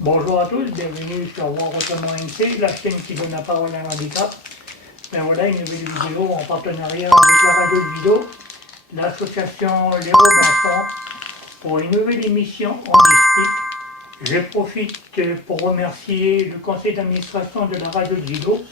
Bonjour à tous, bienvenue sur Voix Autrement NC, la chaîne qui donne la parole à l'handicap. Ben voilà une nouvelle vidéo en partenariat avec la radio de Vidéo, l'association Les Robinsons, pour une nouvelle émission en distique. Je profite pour remercier le conseil d'administration de la radio de Vidéo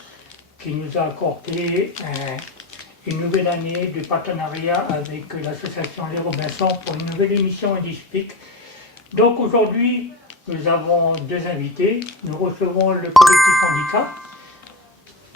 qui nous a accordé une nouvelle année de partenariat avec l'association Les Robinsons pour une nouvelle émission en distique. Donc aujourd'hui, nous avons deux invités. Nous recevons le collectif handicap.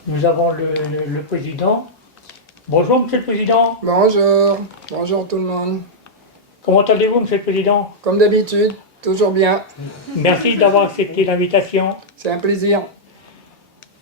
Nous avons le président. Bonjour, monsieur le président. Bonjour, bonjour tout le monde. Comment allez-vous, monsieur le président? Comme d'habitude, toujours bien. Merci d'avoir accepté l'invitation. C'est un plaisir.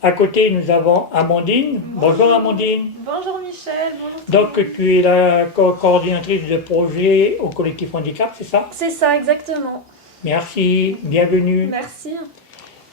À côté, nous avons Amandine. Bonjour, Amandine. Bonjour Michel, bonjour. Donc, tu es la coordinatrice de projet au collectif handicap, c'est ça? C'est ça, exactement. Merci, bienvenue. Merci.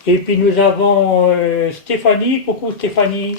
Et puis nous avons Stéphanie. Coucou Stéphanie.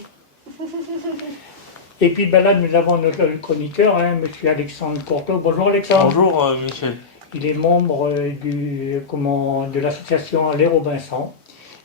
Et puis ben là, nous avons notre chroniqueur, monsieur Alexandre Courteau. Bonjour Alexandre. Bonjour Michel. Il est membre de l'association Les Robinsons.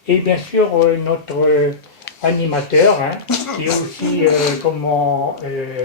Et bien sûr, notre animateur, qui est aussi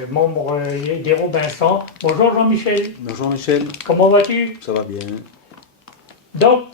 membre des Robinsons. Bonjour Jean-Michel. Bonjour Michel, Comment vas-tu? ça va bien. Donc,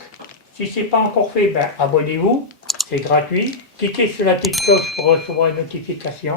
si ce n'est pas encore fait, ben, abonnez-vous, c'est gratuit. Cliquez sur la petite cloche pour recevoir une notification.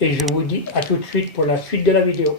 Et je vous dis à tout de suite pour la suite de la vidéo.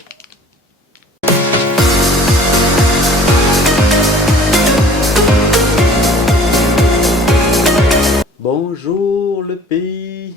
Bonjour le pays,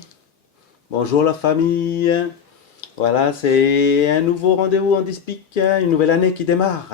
bonjour la famille. Voilà, c'est un nouveau rendez-vous en Dispic, une nouvelle année qui démarre.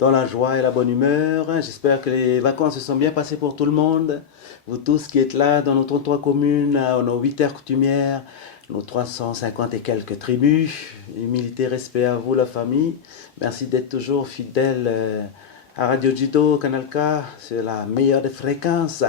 Dans la joie et la bonne humeur. J'espère que les vacances se sont bien passées pour tout le monde. Vous tous qui êtes là dans nos 33 communes, nos 8 terres coutumières, nos 350 et quelques tribus. Humilité, respect à vous la famille. Merci d'être toujours fidèles à Radio Judo, Canal K. C'est la meilleure des fréquences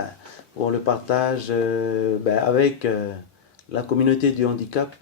pour le partage avec la communauté du handicap.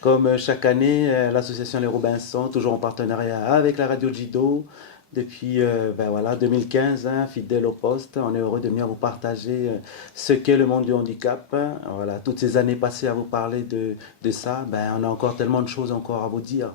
Comme chaque année, l'association Les Robinsons, toujours en partenariat avec la radio Jido, depuis 2015, fidèle au poste. On est heureux de venir vous partager ce qu'est le monde du handicap. Voilà, toutes ces années passées à vous parler de ça, on a encore tellement de choses encore à vous dire.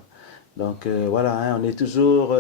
Donc on est toujours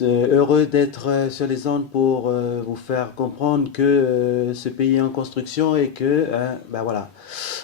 heureux d'être sur les ondes pour vous faire comprendre que ce pays est en construction et que,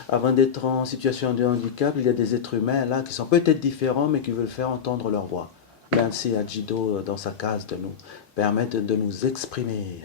avant d'être en situation de handicap, il y a des êtres humains là qui sont peut-être différents mais qui veulent faire entendre leur voix. Merci à Jido dans sa case de nous permettre de nous exprimer.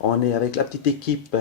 On est avec la petite équipe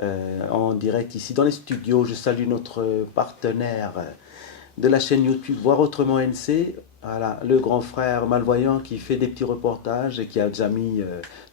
en direct ici dans les studios. Je salue notre partenaire de la chaîne YouTube Voir Autrement NC. Voilà, le grand frère malvoyant qui fait des petits reportages et qui a déjà mis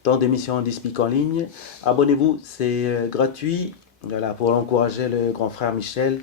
tant d'émissions en Dispic en ligne. Abonnez-vous, c'est gratuit. Voilà, pour encourager le grand frère Michel,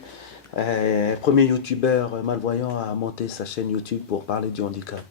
premier youtubeur malvoyant à monter sa chaîne YouTube pour parler du handicap.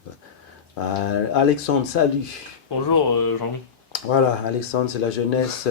Alexandre, salut. Bonjour Jean-Mi. Voilà, Alexandre, c'est la jeunesse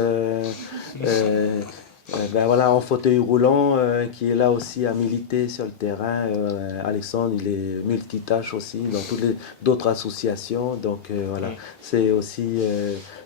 en fauteuil roulant qui est là aussi à militer sur le terrain. Alexandre, il est multitâche aussi dans toutes les d'autres associations. Donc c'est aussi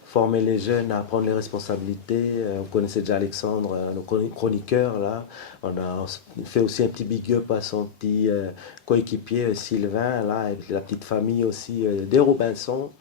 former les jeunes à prendre les responsabilités. Vous connaissez déjà Alexandre, nos chroniqueurs là. On a fait aussi un petit big up à son petit coéquipier Sylvain là, avec la petite famille aussi des Robinsons.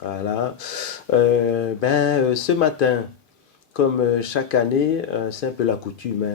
Voilà. Ce matin, comme chaque année, c'est un peu la coutume.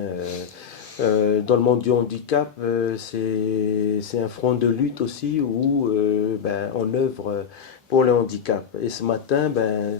Dans le monde du handicap, c'est un front de lutte aussi où on œuvre pour le handicap. Et ce matin,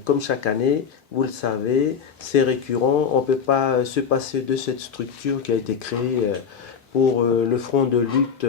comme chaque année, vous le savez, c'est récurrent. On ne peut pas se passer de cette structure qui a été créée pour le front de lutte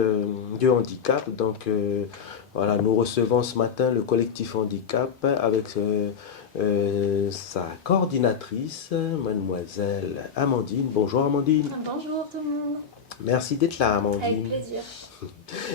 du handicap. Donc nous recevons ce matin le collectif handicap avec sa coordinatrice, mademoiselle Amandine. Bonjour Amandine. Bonjour tout le monde. Merci d'être là Amandine. Avec plaisir.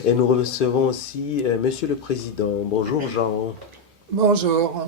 Et nous recevons aussi monsieur le président. Bonjour Jean. Bonjour.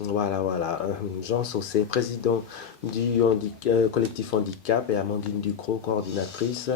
Voilà. Jean Saucé, président du collectif handicap et Amandine Ducrot, coordinatrice.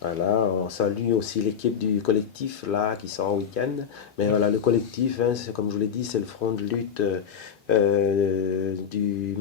Voilà, on salue aussi l'équipe du collectif là qui sont en week-end. Mais voilà, le collectif, c'est comme je vous l'ai dit, c'est le front de lutte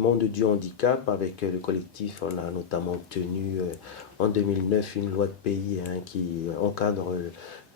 monde du handicap. Avec le collectif, on a notamment obtenu en 2009 une loi de pays qui encadre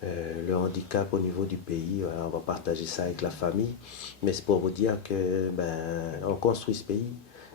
le handicap au niveau du pays. Voilà, on va partager ça avec la famille. Mais c'est pour vous dire que on construit ce pays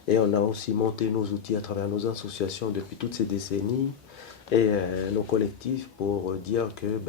et on a aussi monté nos outils à travers nos associations depuis toutes ces décennies et nos collectifs pour dire que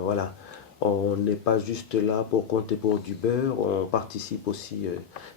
voilà, on n'est pas juste là pour compter pour du beurre, on participe aussi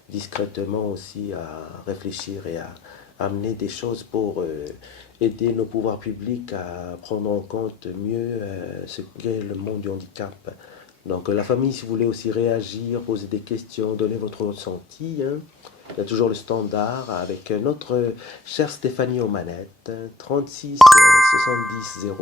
discrètement aussi à réfléchir et à amener des choses pour aider nos pouvoirs publics à prendre en compte mieux ce qu'est le monde du handicap. Donc la famille, si vous voulez aussi réagir, poser des questions, donner votre ressenti, il y a toujours le standard avec notre chère Stéphanie aux manettes, 36 70 01.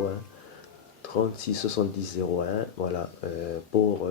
36 70 01, voilà, pour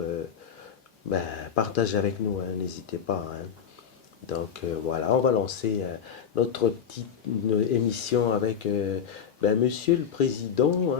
partager avec nous, n'hésitez pas. Donc voilà, on va lancer notre petite émission avec Monsieur le Président.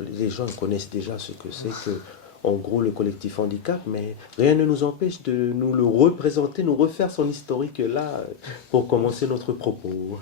Les gens connaissent déjà ce que c'est que, en gros, le collectif handicap, mais rien ne nous empêche de nous le représenter, nous refaire son historique là, pour commencer notre propos.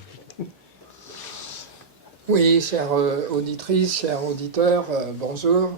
Oui, chère auditrice, chers auditeurs, bonjour.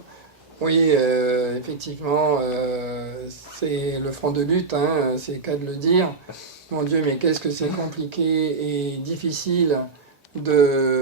Oui, effectivement, c'est le front de lutte, c'est le cas de le dire. Mon Dieu, mais qu'est-ce que c'est compliqué et difficile d'essayer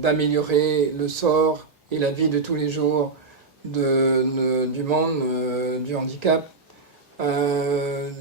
d'améliorer le sort et la vie de tous les jours du monde du handicap.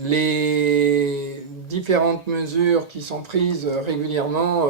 Les différentes mesures qui sont prises régulièrement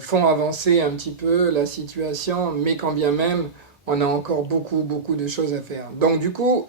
font avancer un petit peu la situation, mais quand bien même, on a encore beaucoup de choses à faire. Donc du coup,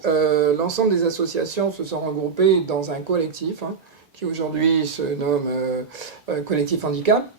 l'ensemble des associations se sont regroupées dans un collectif qui aujourd'hui se nomme Collectif Handicap,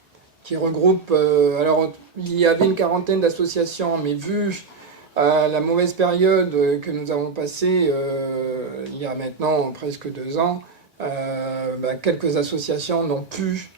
qui regroupe, alors il y avait une quarantaine d'associations, mais vu la mauvaise période que nous avons passée il y a maintenant presque 2 ans, quelques associations n'ont plus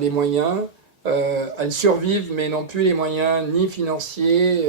les moyens. Elles survivent mais n'ont plus les moyens ni financiers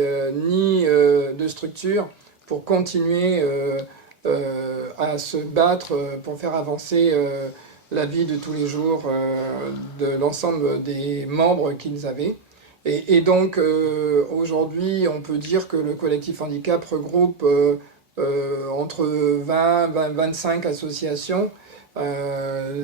ni de structure pour continuer à se battre pour faire avancer la vie de tous les jours de l'ensemble des membres qu'ils avaient. Et donc aujourd'hui on peut dire que le collectif handicap regroupe entre 20-25 associations.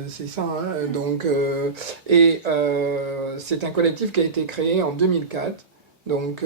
C'est ça, donc, c'est un collectif qui a été créé en 2004, donc,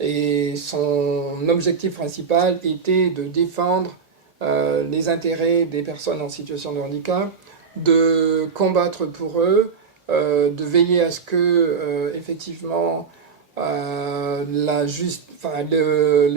et son objectif principal était de défendre les intérêts des personnes en situation de handicap, de combattre pour eux, de veiller à ce que, effectivement, les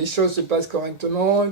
choses se passent correctement,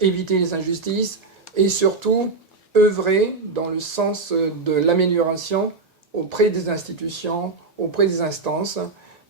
éviter les injustices, et surtout œuvrer dans le sens de l'amélioration auprès des institutions, auprès des instances.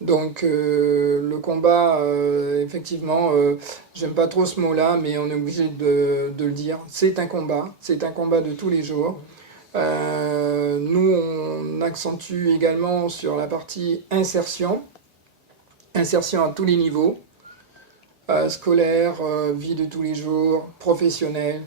Donc le combat, effectivement, j'aime pas trop ce mot-là, mais on est obligé de le dire, c'est un combat de tous les jours. Nous, on accentue également sur la partie insertion à tous les niveaux, scolaire, vie de tous les jours, professionnelle.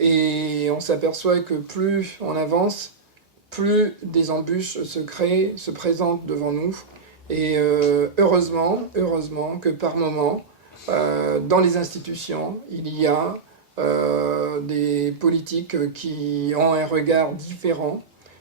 Et on s'aperçoit que plus on avance, plus des embûches se créent, se présentent devant nous. Et heureusement que par moment, dans les institutions, il y a des politiques qui ont un regard différent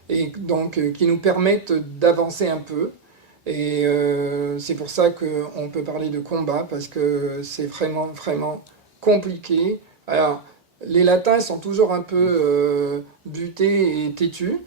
et donc qui nous permettent d'avancer un peu. Et c'est pour ça qu'on peut parler de combat, parce que c'est vraiment compliqué. Alors, les latins sont toujours un peu butés et têtus,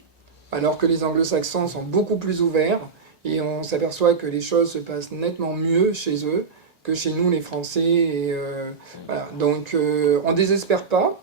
alors que les anglo-saxons sont beaucoup plus ouverts, et on s'aperçoit que les choses se passent nettement mieux chez eux que chez nous les Français. Et, voilà. Donc on ne désespère pas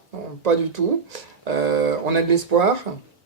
du tout, on a de l'espoir,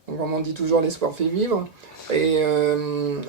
comme on dit toujours, l'espoir fait vivre, et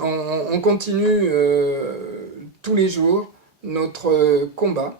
on continue tous les jours notre combat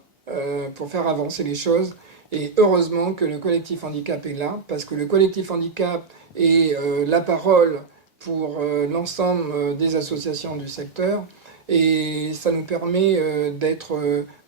pour faire avancer les choses. Et heureusement que le collectif handicap est là, parce que le collectif handicap est la parole pour l'ensemble des associations du secteur. Et ça nous permet d'être,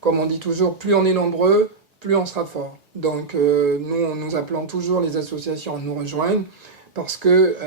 comme on dit toujours, plus on est nombreux, plus on sera fort. Donc nous appelons toujours les associations à nous rejoindre parce que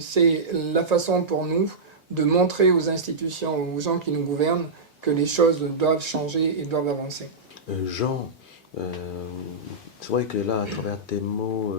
c'est la façon pour nous de montrer aux institutions, aux gens qui nous gouvernent, que les choses doivent changer et doivent avancer. Jean, c'est vrai que là, à travers tes mots,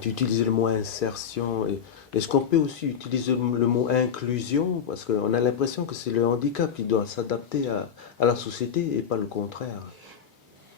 tu utilises le mot insertion. Est-ce qu'on peut aussi utiliser le mot inclusion? Parce qu'on a l'impression que c'est le handicap qui doit s'adapter à la société et pas le contraire.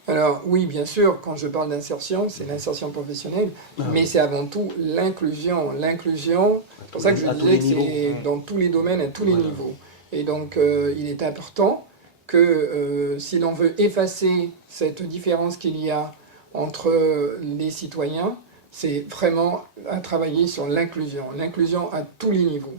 Alors oui, bien sûr, quand je parle d'insertion, c'est l'insertion professionnelle, mais c'est avant tout l'inclusion. L'inclusion, c'est pour ça que je disais que c'est dans tous les domaines, à tous les niveaux. Et donc il est important que si l'on veut effacer cette différence qu'il y a entre les citoyens, c'est vraiment à travailler sur l'inclusion à tous les niveaux.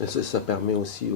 Et ça permet aussi,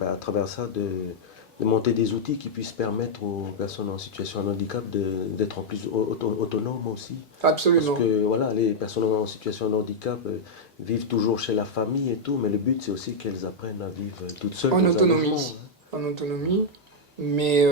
à travers ça, de monter des outils qui puissent permettre aux personnes en situation de handicap d'être plus autonomes aussi. Absolument. Parce que voilà, les personnes en situation de handicap vivent toujours chez la famille et tout, mais le but c'est aussi qu'elles apprennent à vivre toutes seules. En dans autonomie. un logement, hein. En autonomie. Mais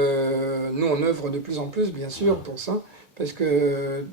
nous, on œuvre de plus en plus, bien sûr, pour ça. Parce que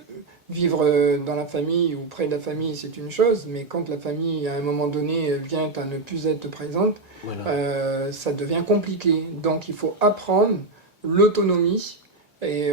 vivre dans la famille ou près de la famille, c'est une chose, mais quand la famille, à un moment donné, vient à ne plus être présente, Voilà. ça devient compliqué. Donc il faut apprendre l'autonomie et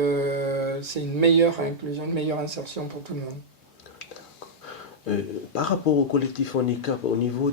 c'est une meilleure inclusion, une meilleure insertion pour tout le monde. Par rapport au collectif handicap, au niveau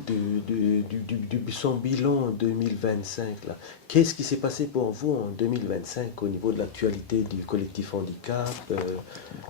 son bilan en 2025, là, qu'est-ce qui s'est passé pour vous en 2025 au niveau de l'actualité du collectif handicap?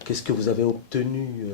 Qu'est-ce que vous avez obtenu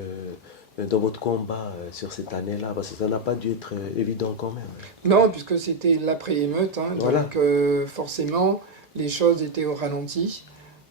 dans votre combat sur cette année-là? Parce que ça n'a pas dû être évident quand même. Non, puisque c'était l'après-émeute, hein, Voilà. donc forcément, les choses étaient au ralenti.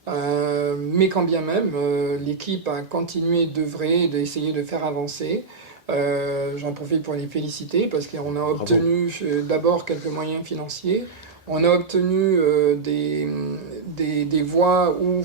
Mais quand bien même, l'équipe a continué d'œuvrer, d'essayer de faire avancer. J'en profite pour les féliciter parce qu'on a obtenu d'abord quelques moyens financiers. On a obtenu des voies où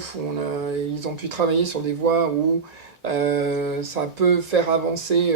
ils ont pu travailler sur des voies où ça peut faire avancer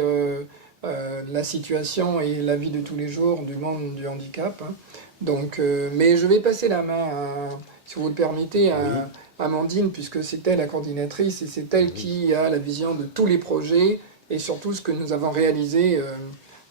la situation et la vie de tous les jours du monde du handicap, hein. Donc, mais je vais passer la main, si vous le permettez, à Amandine, puisque c'est elle la coordinatrice et c'est elle qui a la vision de tous les projets et surtout ce que nous avons réalisé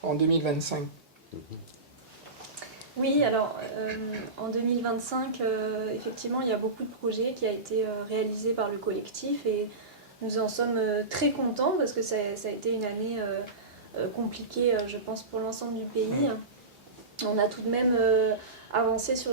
en 2025. Oui, alors en 2025, effectivement, il y a beaucoup de projets qui ont été réalisés par le collectif et nous en sommes très contents parce que ça a été une année compliquée, je pense, pour l'ensemble du pays. On a tout de même avancé sur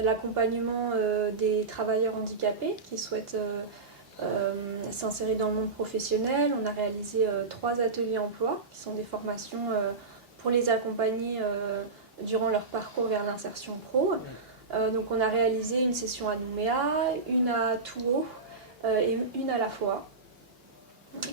l'accompagnement des travailleurs handicapés qui souhaitent s'insérer dans le monde professionnel. On a réalisé 3 ateliers emploi qui sont des formations pour les accompagner durant leur parcours vers l'insertion pro. Donc on a réalisé une session à Nouméa, une à Touault et une à La Foix,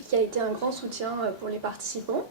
qui a été un grand soutien pour les participants.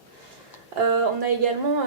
On a également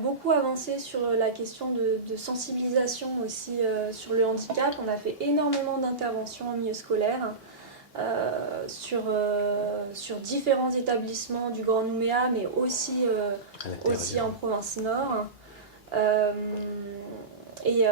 beaucoup avancé sur la question de sensibilisation aussi sur le handicap. On a fait énormément d'interventions en milieu scolaire sur différents établissements du Grand Nouméa, mais aussi en province nord. Et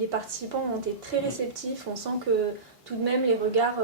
les participants ont été très réceptifs. On sent que tout de même les regards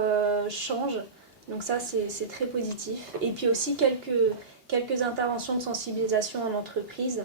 changent. Donc ça, c'est très positif. Et puis aussi quelques interventions de sensibilisation en entreprise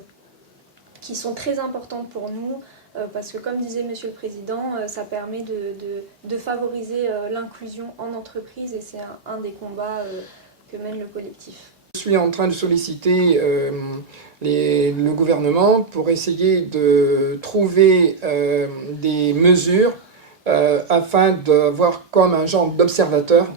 qui sont très importantes pour nous parce que comme disait Monsieur le Président, ça permet de favoriser l'inclusion en entreprise et c'est un des combats que mène le collectif. Je suis en train de solliciter le gouvernement pour essayer de trouver des mesures afin d'avoir comme un genre observatoire,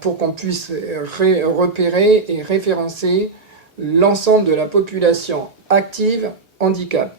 pour qu'on puisse repérer et référencer l'ensemble de la population active handicap.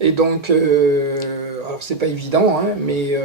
Et donc, alors c'est pas évident, hein, mais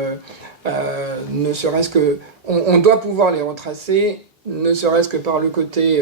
ne serait-ce que, on doit pouvoir les retracer, ne serait-ce que par le côté,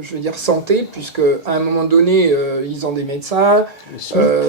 je veux dire, santé, puisque à un moment donné, ils ont des médecins,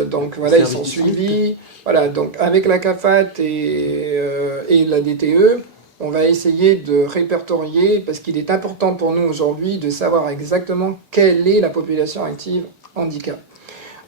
donc voilà, ils sont suivis. Voilà, donc avec la CAFAT et la DTE, on va essayer de répertorier, parce qu'il est important pour nous aujourd'hui de savoir exactement quelle est la population active handicap.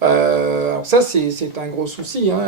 Alors ça, c'est un gros souci, hein,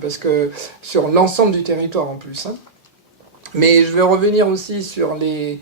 parce que sur l'ensemble du territoire en plus. Hein. Mais je vais revenir aussi sur les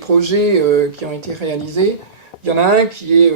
projets qui ont été réalisés. Il y en a un qui est...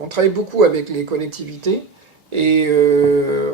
on travaille beaucoup avec les collectivités et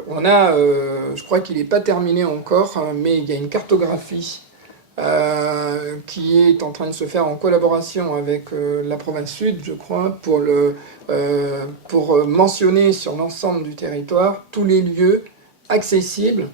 on a, je crois qu'il n'est pas terminé encore, hein, mais il y a une cartographie qui est en train de se faire en collaboration avec la province sud, je crois, pour mentionner sur l'ensemble du territoire tous les lieux accessibles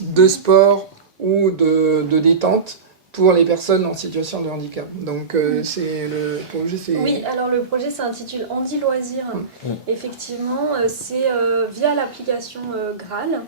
de sport ou de détente pour les personnes en situation de handicap. Donc c'est le projet, c'est... Oui, alors le projet s'intitule Handi Loisirs. Mm. Effectivement, c'est via l'application Graal.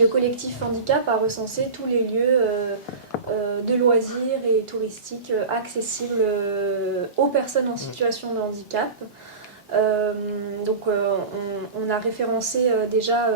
Le collectif handicap a recensé tous les lieux de loisirs et touristiques accessibles aux personnes en situation de handicap. Donc on a référencé déjà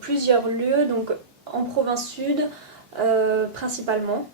plusieurs lieux, donc en province sud principalement.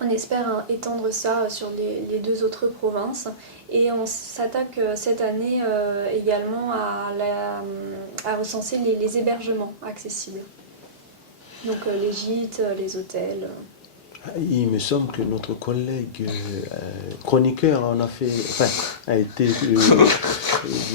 On espère étendre ça sur les deux autres provinces et on s'attaque cette année également à recenser les hébergements accessibles. Donc les gîtes, les hôtels. Il me semble que notre collègue chroniqueur en a fait, enfin, a été,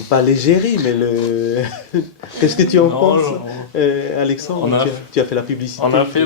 pas l'égérie, mais le... Qu'est-ce que tu en Non, penses, non. Alexandre? Tu as fait la publicité. On a fait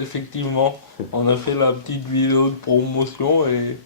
effectivement, on a fait la petite vidéo de promotion et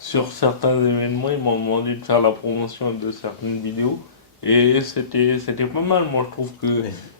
sur certains événements, ils m'ont demandé de faire la promotion de certaines vidéos et c'était pas mal. Moi, Oui.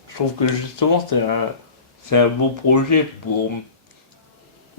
je trouve que justement, c'est un beau projet pour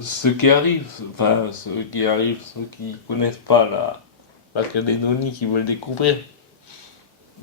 ceux qui arrivent, ceux qui connaissent pas la Calédonie, qui veulent découvrir.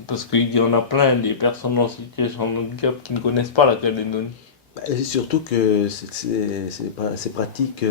Parce qu'il y en a plein, des personnes en situation de handicap qui ne connaissent pas la Calédonie. Et surtout que c'est pratique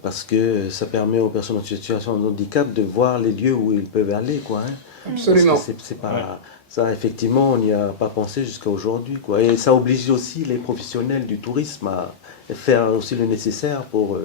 parce que ça permet aux personnes en situation de handicap de voir les lieux où ils peuvent aller, quoi. Hein. Absolument. Parce que c'est pas... Ça, effectivement, on n'y a pas pensé jusqu'à aujourd'hui, quoi. Et ça oblige aussi les professionnels du tourisme à faire aussi le nécessaire pour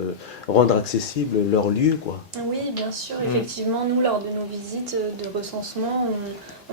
rendre accessible leurs lieux, quoi. Oui, bien sûr, effectivement, nous, lors de nos visites de recensement,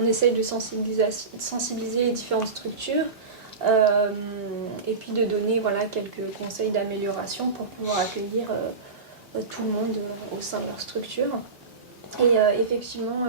on essaye de sensibiliser les différentes structures et puis de donner quelques conseils d'amélioration pour pouvoir accueillir tout le monde au sein de leur structure. Et effectivement,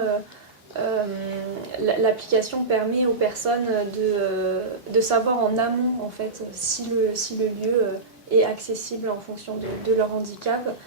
l'application permet aux personnes de savoir en amont en fait, si le lieu est accessible en fonction de leur handicap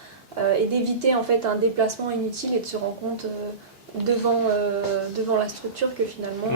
et d'éviter en fait un déplacement inutile et de se rendre compte devant la structure que finalement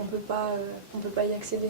on peut pas y accéder.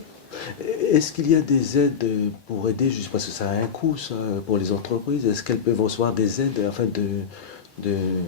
Est-ce qu'il y a des aides pour aider, juste parce que ça a un coût ça, pour les entreprises, est-ce qu'elles peuvent recevoir des aides afin de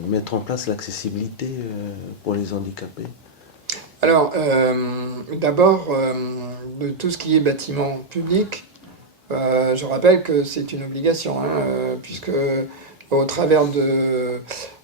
mettre en place l'accessibilité pour les handicapés? Alors, d'abord, de tout ce qui est bâtiment public, je rappelle que c'est une obligation, hein, puisque au travers de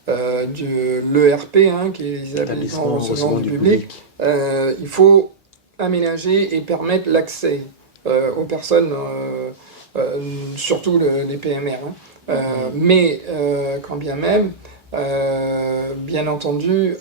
l'ERP, hein, qui est les établissements recevant du public, il faut aménager et permettre l'accès aux personnes, surtout les PMR. Hein. Mais quand bien même, bien entendu,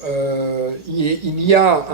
il y a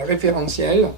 un référentiel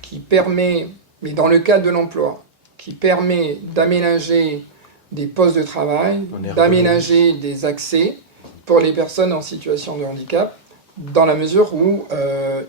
qui permet, mais dans le cadre de l'emploi, qui permet d'aménager des postes de travail, d'aménager des accès pour les personnes en situation de handicap, dans la mesure où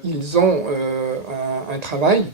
ils ont un travail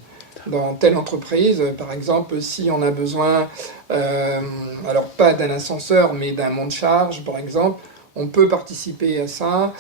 dans telle entreprise. Par exemple, si on a besoin, alors pas d'un ascenseur, mais d'un monte-charge, par exemple, on peut participer à ça.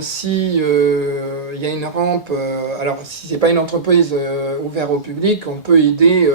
Si il y a une rampe, alors si c'est pas une entreprise ouverte au public, on peut aider,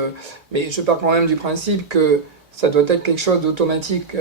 mais je pars quand même du principe que ça doit être quelque chose d'automatique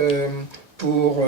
pour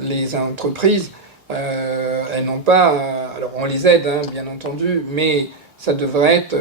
les entreprises. Elles n'ont pas, alors on les aide, hein, bien entendu, mais ça devrait être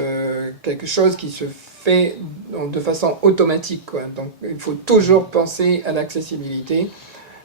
quelque chose qui se fait de façon automatique, quoi. Donc il faut toujours penser à l'accessibilité.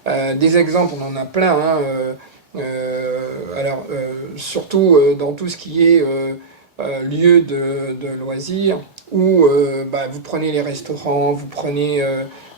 Des exemples, on en a plein, hein, surtout dans tout ce qui est lieu de loisirs, où vous prenez les restaurants, vous prenez...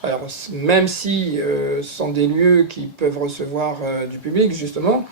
alors, même si ce sont des lieux qui peuvent recevoir du public, justement,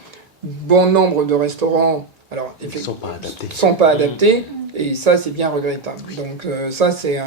bon nombre de restaurants Alors, Ils ne sont pas adaptés. sont pas adaptés, et ça, c'est bien regrettable. Donc, ça, c'est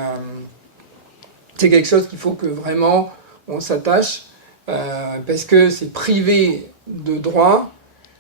quelque chose qu'il faut que vraiment on s'attache, parce que c'est priver de droit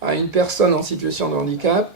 à une personne en situation de handicap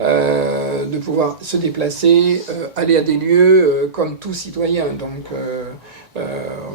de pouvoir se déplacer, aller à des lieux comme tout citoyen. Donc,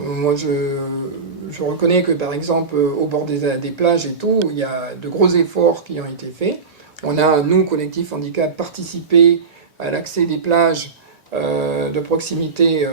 moi, je reconnais que, par exemple, au bord des plages et tout, il y a de gros efforts qui ont été faits. On a, nous, collectif handicap, participé à l'accès des plages de proximité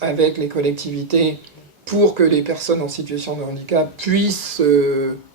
avec les collectivités pour que les personnes en situation de handicap puissent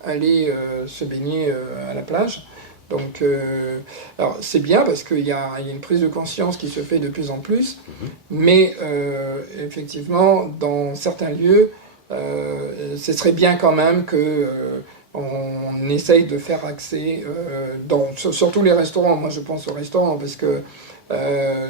aller se baigner à la plage. Donc, alors c'est bien parce qu'il y a une prise de conscience qui se fait de plus en plus, mais effectivement, dans certains lieux, ce serait bien quand même que on essaye de faire accès, surtout les restaurants. Moi, je pense aux restaurants parce que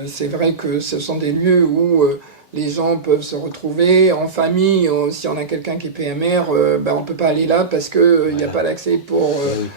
c'est vrai que ce sont des lieux où les gens peuvent se retrouver en famille. Si on a quelqu'un qui est PMR, on ne peut pas aller là parce qu'il n'y a pas d'accès pour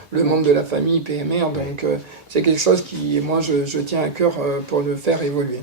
le membre de la famille PMR. Donc c'est quelque chose qui, moi, je tiens à cœur pour le faire évoluer.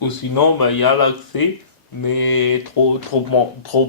Ou sinon, il y a l'accès, mais trop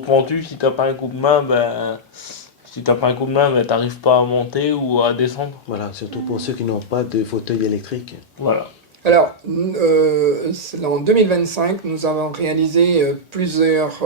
pentu. Si t'as pas un coup de main, t'arrives pas à monter ou à descendre. Voilà, surtout pour ceux qui n'ont pas de fauteuil électrique. Voilà. Alors, en 2025, nous avons réalisé plusieurs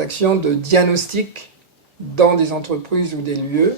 actions de diagnostic dans des entreprises ou des lieux,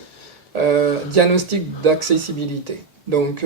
diagnostic d'accessibilité. Donc,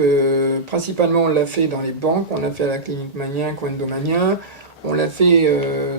principalement, on l'a fait dans les banques, on l'a fait à la clinique Mania, Quendo Mania, on l'a fait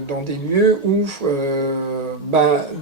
dans des lieux où,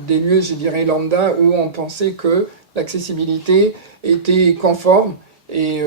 des lieux, je dirais, lambda, où on pensait que l'accessibilité était conforme. Et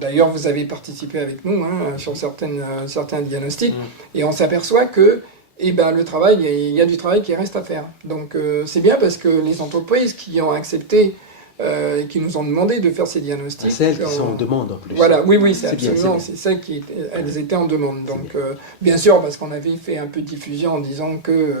d'ailleurs, vous avez participé avec nous sur certains diagnostics, et on s'aperçoit que le travail, il y a du travail qui reste à faire. Donc c'est bien parce que les entreprises qui ont accepté et qui nous ont demandé de faire ces diagnostics... Celles qui sont en demande en plus. Voilà, oui, c'est bien, absolument, c'est celles qui elles étaient en demande. Donc bien sûr, parce qu'on avait fait un peu de diffusion en disant que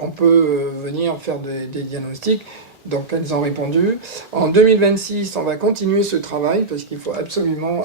on peut venir faire des diagnostics. Donc elles ont répondu. En 2026, on va continuer ce travail parce qu'il faut absolument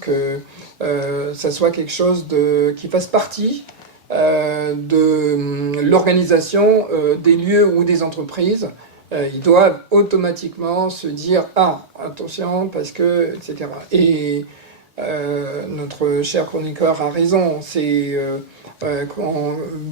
que ça soit quelque chose qui fasse partie de l'organisation des lieux ou des entreprises. Ils doivent automatiquement se dire « Ah, attention, parce que... » etc. Et notre cher chroniqueur a raison. C'est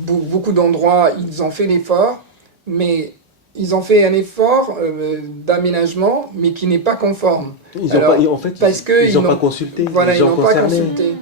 beaucoup d'endroits, ils ont fait l'effort, mais... Ils ont fait un effort d'aménagement, mais qui n'est pas conforme. Ils n'ont pas consulté. Voilà, ils n'ont pas consulté.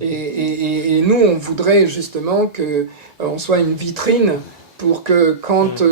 Et nous, on voudrait justement qu'on soit une vitrine pour que quand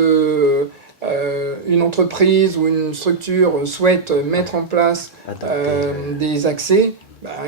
une entreprise ou une structure souhaite mettre en place des accès,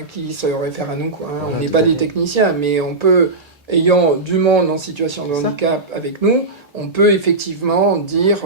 qui se réfèrent à nous, quoi. On n'est pas des techniciens, mais on peut, ayant du monde en situation de handicap avec nous, on peut effectivement dire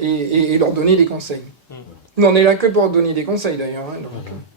et leur donner des conseils. Nous, on n'est là que pour donner des conseils d'ailleurs.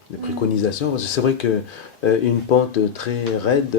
Des préconisations, parce que c'est vrai qu'une pente très raide,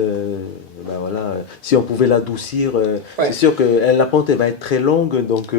si on pouvait l'adoucir, c'est sûr que la pente elle va être très longue, donc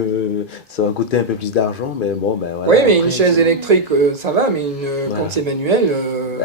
ça va coûter un peu plus d'argent, mais bon, voilà. Oui, mais une chaise électrique, ça va, mais quand c'est manuel...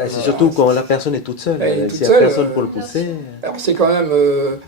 c'est surtout quand la personne est toute seule, s'il n'y a personne pour le pousser... Alors c'est quand même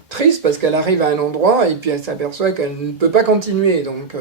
triste, parce qu'elle arrive à un endroit, et puis elle s'aperçoit qu'elle ne peut pas continuer, donc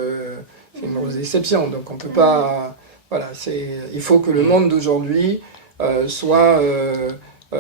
c'est une grosse déception, donc on ne peut pas... Voilà, il faut que le monde d'aujourd'hui soit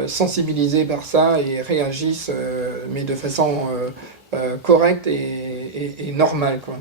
sensibilisé par ça et réagisse, mais de façon correcte et normale, quoi.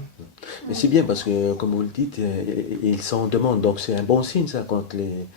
Mais c'est bien parce que, comme vous le dites, ils sont en demande, donc c'est un bon signe ça quand les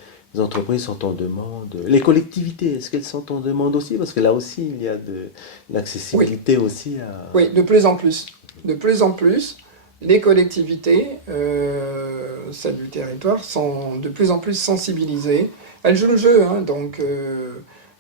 entreprises sont en demande. Les collectivités, est-ce qu'elles sont en demande aussi? Parce que là aussi, il y a de l'accessibilité aussi à... Oui, de plus en plus. De plus en plus. Les collectivités, celles du territoire, sont de plus en plus sensibilisées. Elles jouent le jeu, donc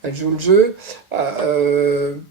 elles jouent le jeu.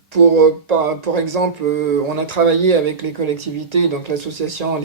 Pour exemple, on a travaillé avec les collectivités, donc les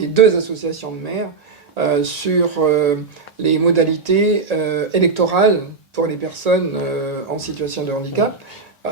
deux associations de maires, sur les modalités électorales pour les personnes en situation de handicap.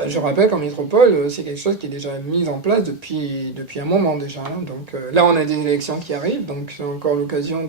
Je rappelle qu'en métropole, c'est quelque chose qui est déjà mis en place depuis un moment déjà. Donc là, on a des élections qui arrivent, donc c'est encore l'occasion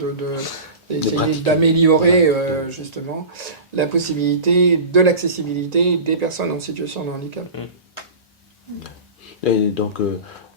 essayer pratiquer. d'améliorer Voilà. justement la possibilité de l'accessibilité des personnes en situation de handicap. Et donc,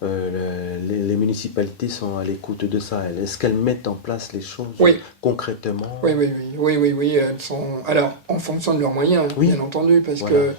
les municipalités sont à l'écoute de ça. Est-ce qu'elles mettent en place les choses Oui. concrètement? Oui, elles sont... Alors, en fonction de leurs moyens, Oui. bien entendu, parce Voilà. que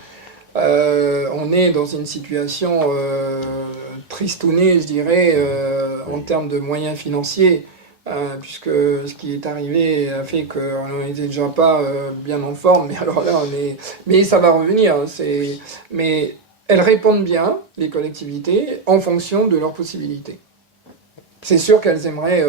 on est dans une situation tristounée, je dirais, en termes de moyens financiers, puisque ce qui est arrivé a fait qu'on n'était déjà pas bien en forme, mais alors là, mais ça va revenir. Mais elles répondent bien, les collectivités, en fonction de leurs possibilités. C'est sûr qu'elles aimeraient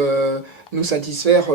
nous satisfaire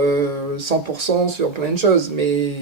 100% sur plein de choses, mais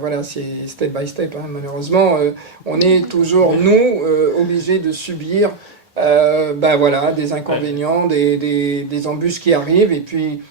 voilà, c'est step by step. Hein. Malheureusement, on est toujours, nous, obligés de subir voilà, des inconvénients, des embûches qui arrivent, et puis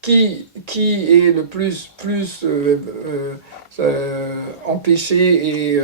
qui est le plus empêché et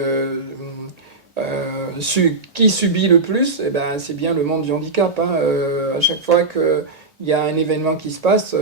qui subit le plus, eh ben, c'est bien le monde du handicap. Hein. À chaque fois qu'il y a un événement qui se passe,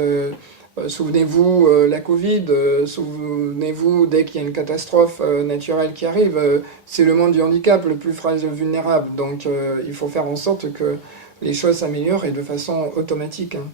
souvenez-vous la Covid, souvenez-vous dès qu'il y a une catastrophe naturelle qui arrive, c'est le monde du handicap le plus fragile, vulnérable. Donc il faut faire en sorte que les choses s'améliorent et de façon automatique. Hein.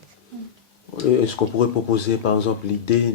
Est-ce qu'on pourrait proposer par exemple l'idée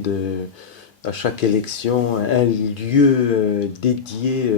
à chaque élection, un lieu dédié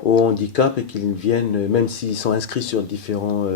au handicap et qu'ils viennent, même s'ils sont inscrits sur différents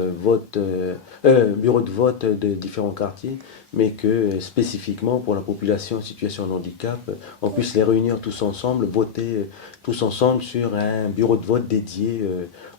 bureaux de vote de différents quartiers, mais que spécifiquement pour la population en situation de handicap, on puisse les réunir tous ensemble, voter tous ensemble sur un bureau de vote dédié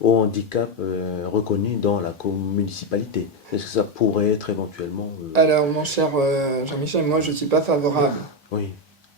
au handicap reconnu dans la municipalité. Est-ce que ça pourrait être éventuellement... Alors, mon cher Jean-Michel, moi je ne suis pas favorable. Oui.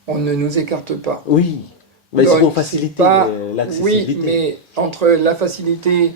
On ne nous écarte pas. Oui, mais c'est Donc, pour faciliter l'accessibilité. Oui, mais entre la facilité,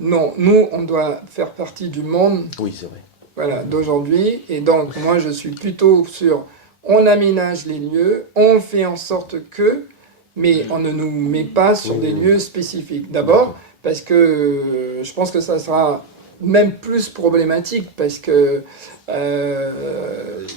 non, nous, on doit faire partie du monde, Oui, c'est vrai. voilà, d'aujourd'hui, et donc moi, je suis plutôt sur, on aménage les lieux, on fait en sorte que, mais on ne nous met pas sur Oui, des oui. lieux spécifiques. D'abord, parce que je pense que ça sera même plus problématique, parce que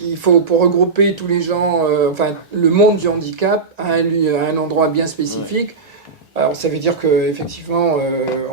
il faut, pour regrouper tous les gens, enfin le monde du handicap à un endroit bien spécifique. Alors ça veut dire qu'effectivement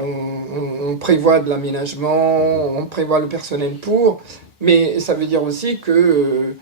on prévoit de l'aménagement, on prévoit le personnel pour, mais ça veut dire aussi que,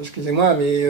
excusez-moi, mais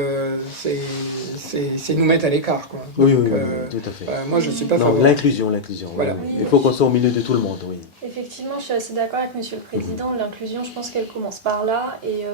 c'est nous mettre à l'écart, quoi. Oui, Donc, oui, oui, tout à fait. moi je suis pas Non, favorable. l'inclusion. Voilà. Oui, oui. Il faut qu'on soit au milieu de tout le monde, oui. Effectivement, je suis assez d'accord avec Monsieur le Président. L'inclusion, je pense qu'elle commence par là. Et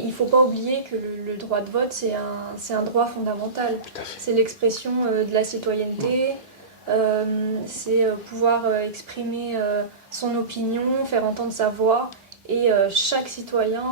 il ne faut pas oublier que le droit de vote, c'est un droit fondamental. Tout à fait. C'est l'expression de la citoyenneté, c'est pouvoir exprimer son opinion, faire entendre sa voix. Et chaque citoyen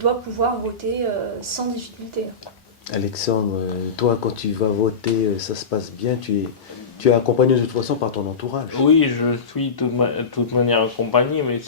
doit pouvoir voter sans difficulté. Alexandre, toi, quand tu vas voter, ça se passe bien, tu es accompagné de toute façon par ton entourage. Oui, je suis de toute manière accompagné, mais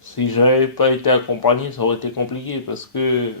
si j'avais pas été accompagné, ça aurait été compliqué parce que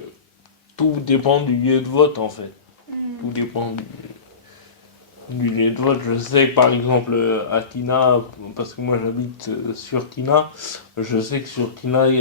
tout dépend du lieu de vote en fait. Tout dépend du lieu de vote. Je sais que par exemple à Tina, parce que moi j'habite sur Tina, je sais que sur Tina il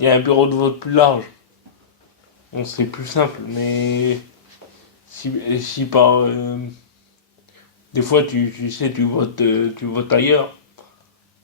y a un bureau de vote plus large. Donc c'est plus simple, mais si par des fois tu sais tu votes ailleurs,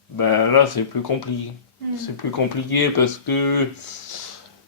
ben là c'est plus compliqué. C'est plus compliqué parce que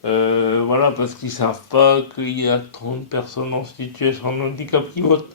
voilà, parce qu'ils savent pas qu'il y a 30 personnes en situation de handicap qui votent.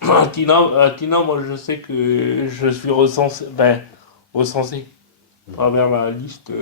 À Tina, moi je sais que je suis recensé à travers la liste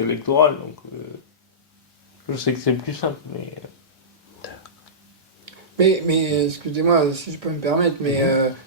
électorale, donc je sais que c'est plus simple, Mais excusez-moi si je peux me permettre, mais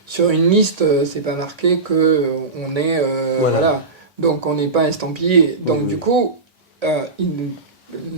sur une liste, c'est pas marqué que on est voilà. Donc on n'est pas estampillé. Donc Oui, du oui. coup,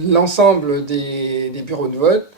l'ensemble des bureaux de vote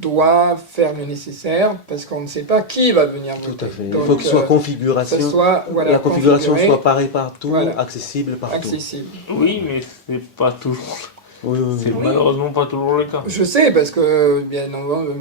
doit faire le nécessaire parce qu'on ne sait pas qui va venir voter. Tout à fait. Donc, il faut que ce soit que configuration. ce soit, voilà, La configuration configuré, soit pareille partout, voilà. accessible partout. accessible. oui, mais c'est pas toujours, Oui, oui, c'est oui. malheureusement pas toujours le cas. Je sais, parce que, bien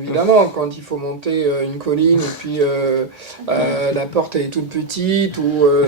évidemment, quand il faut monter une colline et puis la porte elle est toute petite,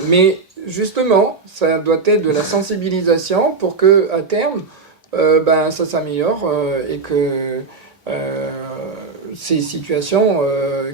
mais justement, ça doit être de la sensibilisation pour que à terme, ça s'améliore et que ces situations,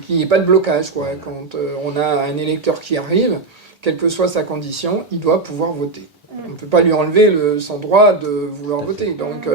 qu'il n'y ait pas de blocage, quoi. Quand on a un électeur qui arrive, quelle que soit sa condition, il doit pouvoir voter. On ne peut pas lui enlever son droit de vouloir voter. Donc,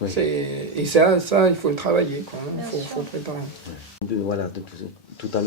Oui. et ça, il faut le travailler, quoi. Il Bien faut sûr. le préparer. Voilà, depuis tout à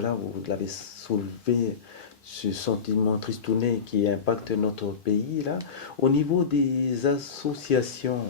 l'heure, vous l'avez soulevé, ce sentiment tristouné qui impacte notre pays, là. Au niveau des associations,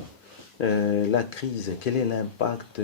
la crise, quel est l'impact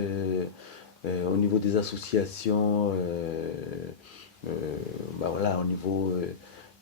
au niveau des associations, au niveau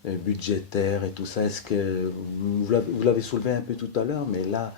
budgétaire et tout ça? Est-ce que vous l'avez soulevé un peu tout à l'heure, mais là,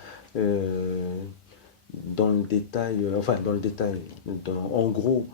dans le détail, en gros,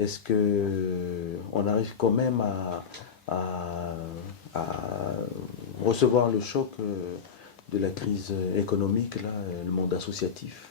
est-ce que on arrive quand même à recevoir le choc de la crise économique, là, le monde associatif?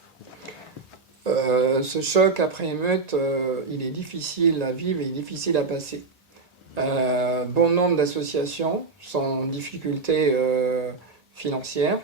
Ce choc après émeute, il est difficile à vivre et difficile à passer. Bon nombre d'associations sont en difficulté financière.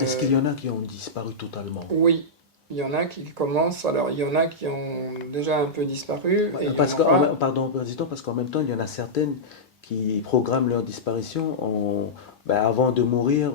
Est-ce qu'il y en a qui ont disparu totalement? Oui, il y en a qui commencent. Alors, il y en a qui ont déjà un peu disparu. Et Parce il y en aura- pardon, président, parce qu'en même temps, il y en a certaines qui programment leur disparition avant de mourir,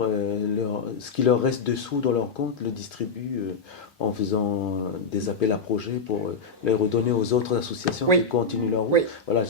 ce qui leur reste dessous dans leur compte le distribuent en faisant des appels à projets pour les redonner aux autres associations Oui. qui continuent leur route. Oui. Voilà,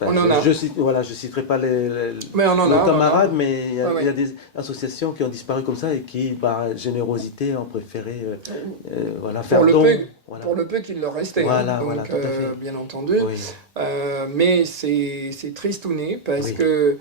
On en a. je citerai pas Mais on en nos a. camarades, mais il y a, Ouais, ouais. il y a des associations qui ont disparu comme ça et qui, par générosité, ont préféré faire Pour le don. peu, Voilà. pour le peu qu'il leur restait. Voilà, Donc, voilà, tout à fait. bien entendu. Oui. Mais c'est tristouné parce Oui. que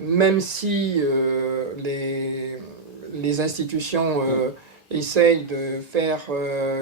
même si les institutions essayent de faire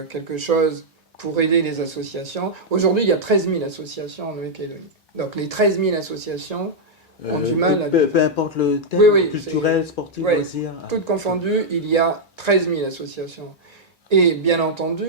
quelque chose pour aider les associations, aujourd'hui il y a 13 000 associations en Nouvelle-Calédonie. Donc les 13 000 associations ont du mal à... Peu importe le thème, Oui, oui, culturel, sportif, ouais, loisir. Toutes confondues, il y a 13 000 associations. Et bien entendu,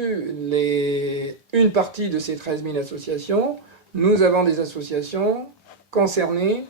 une partie de ces 13 000 associations, nous avons des associations concernées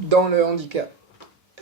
dans le handicap.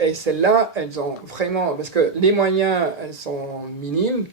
Et celles-là, elles ont vraiment... Parce que les moyens, elles sont minimes.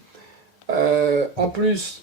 En plus,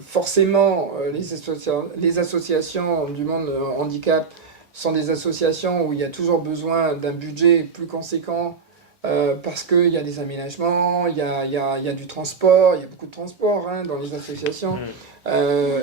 forcément, les associations du monde handicap sont des associations où il y a toujours besoin d'un budget plus conséquent parce qu'il y a des aménagements, il y a du transport, il y a beaucoup de transport dans les associations.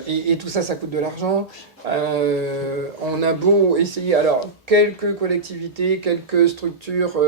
Et tout ça, ça coûte de l'argent. On a beau essayer, alors quelques collectivités, quelques structures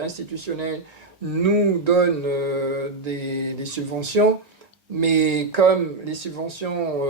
institutionnelles nous donnent des subventions, mais comme les subventions,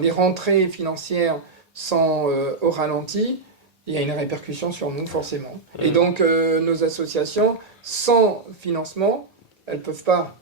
les rentrées financières sont au ralenti, il y a une répercussion sur nous forcément. Et donc nos associations, sans financement, elles peuvent pas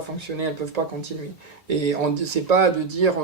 fonctionner, elles peuvent pas continuer. Et c'est pas de dire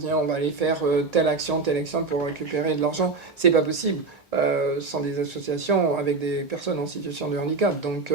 tiens, on va aller faire telle action pour récupérer de l'argent. C'est pas possible. Ce sont des associations avec des personnes en situation de handicap. Donc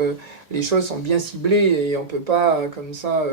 les choses sont bien ciblées et on peut pas comme ça.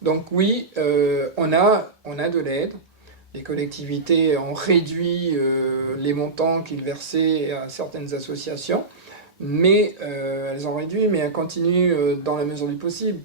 Donc oui, on a de l'aide. Les collectivités ont réduit les montants qu'ils versaient à certaines associations. Mais elles ont réduit, mais elles continuent dans la mesure du possible.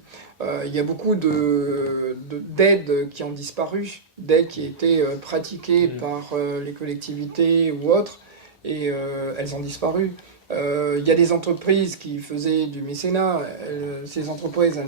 Il y a beaucoup d'aides qui ont disparu, d'aides qui étaient pratiquées par les collectivités ou autres, et elles ont disparu. Il y a des entreprises qui faisaient du mécénat, ces entreprises,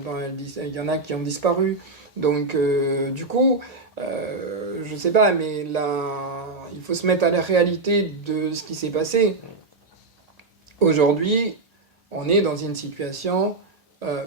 il y en a qui ont disparu. Donc du coup, je ne sais pas, mais là, il faut se mettre à la réalité de ce qui s'est passé. Aujourd'hui, on est dans une situation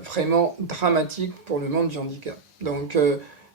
vraiment dramatique pour le monde du handicap. Donc,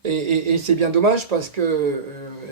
et c'est bien dommage parce que,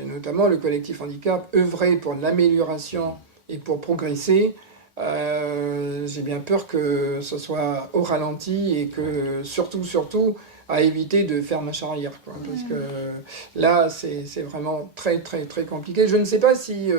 notamment, le collectif handicap œuvrait pour l'amélioration et pour progresser. J'ai bien peur que ce soit au ralenti et que, surtout, à éviter de faire marche arrière, quoi. Parce que là, c'est vraiment très, très, très compliqué. Je ne sais pas si...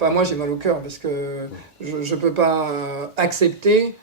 moi, j'ai mal au cœur parce que je ne peux pas accepter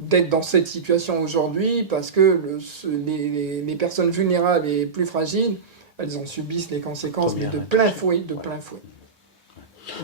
d'être dans cette situation aujourd'hui parce que les personnes vulnérables et plus fragiles, elles en subissent les conséquences, mais de plein fouet.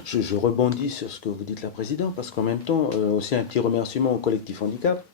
Je rebondis sur ce que vous dites, la présidente, parce qu'en même temps, aussi un petit remerciement au collectif handicap,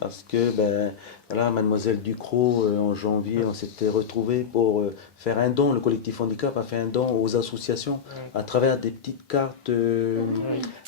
parce que ben, voilà, Mademoiselle Ducrot, en janvier, on s'était retrouvés pour faire un don. Le collectif handicap a fait un don aux associations à travers des petites cartes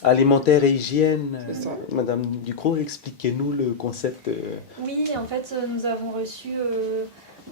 alimentaires et hygiène. C'est ça. Madame Ducrot, expliquez-nous le concept. Oui, en fait, nous avons reçu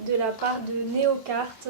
de la part de Néocarte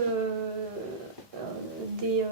des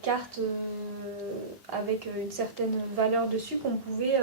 cartes avec une certaine valeur dessus qu'on pouvait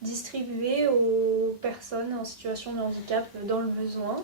distribuer aux personnes en situation de handicap dans le besoin.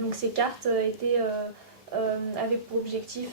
Donc ces cartes avaient pour objectif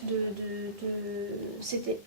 c'était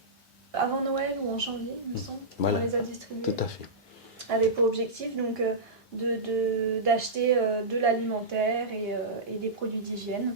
avant Noël ou en janvier, il me semble, Voilà. on les a distribuées. Tout à fait. Avait pour objectif donc d'acheter de l'alimentaire et des produits d'hygiène.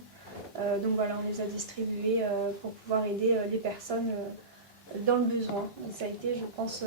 Donc voilà, on les a distribués pour pouvoir aider les personnes dans le besoin. Et ça a été, je pense,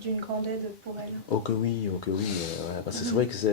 d'une grande aide pour elles. Oh que oui, ouais, parce que c'est vrai que ça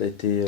a été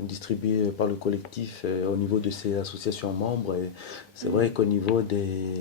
distribué par le collectif au niveau de ces associations membres. Et c'est vrai qu'au niveau des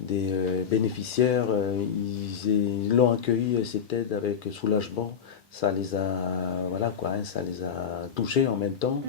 bénéficiaires, ils l'ont accueilli, cette aide, avec soulagement. Ça les a, voilà quoi, hein, ça les a touchés en même temps.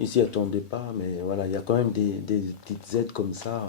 Ils s'y attendaient pas, mais voilà, il y a quand même des petites aides comme ça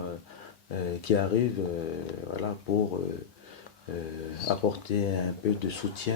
qui arrivent, voilà, pour apporter un peu de soutien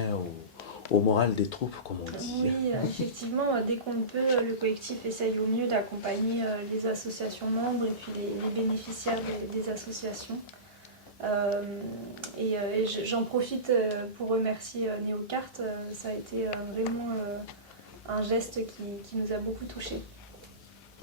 au moral des troupes, comme on dit. Oui, effectivement, dès qu'on le peut, le collectif essaye au mieux d'accompagner les associations membres et puis les bénéficiaires des associations. J'en profite pour remercier Néocarte. Ça a été vraiment un geste qui nous a beaucoup touchés.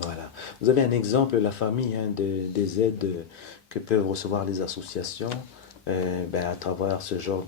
Voilà. Vous avez un exemple, la famille, hein, des aides que peuvent recevoir les associations à travers ce genre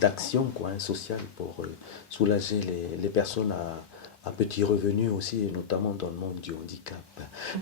d'action quoi, hein, sociale pour soulager les personnes à petits revenus aussi, et notamment dans le monde du handicap.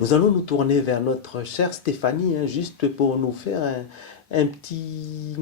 Nous allons nous tourner vers notre chère Stéphanie, hein, juste pour nous faire une petite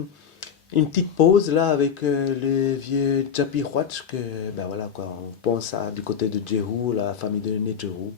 pause là avec le vieux Djapi Huach, que ben voilà quoi, on pense du côté de Djehou, la famille de Nedjehou.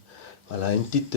Voilà, une petite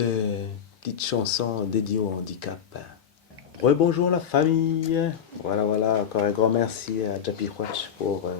chanson dédiée au handicap. Rebonjour la famille. Voilà, encore un grand merci à Djapi Huach pour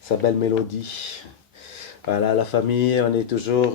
sa belle mélodie. Voilà la famille, on est toujours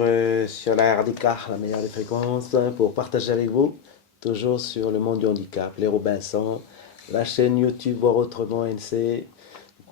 sur la RDK, la meilleure des fréquences, pour partager avec vous, toujours sur le monde du handicap, les Robinson, la chaîne YouTube Voir Autrement NC,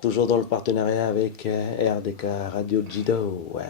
toujours dans le partenariat avec RDK Radio Jido. Ouais.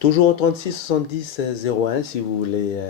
Toujours au 36 70 01 si vous voulez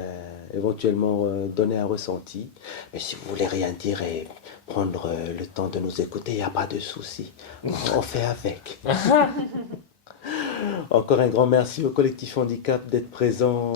éventuellement donner un ressenti. Mais si vous voulez rien dire et prendre le temps de nous écouter, il n'y a pas de souci. On fait avec. Encore un grand merci au collectif handicap d'être présent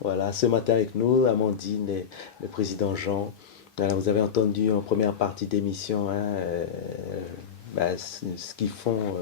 voilà, ce matin avec nous, Amandine et le président Jean. Alors, vous avez entendu en première partie d'émission ce qu'ils font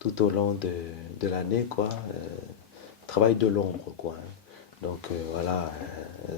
tout au long de l'année, quoi. Travail de l'ombre, quoi. Donc voilà,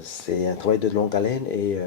c'est un travail de longue haleine et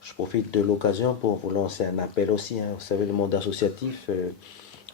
je profite de l'occasion pour vous lancer un appel aussi. Hein. Vous savez, le monde associatif,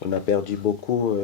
on a perdu beaucoup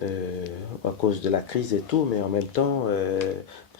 à cause de la crise et tout, mais en même temps,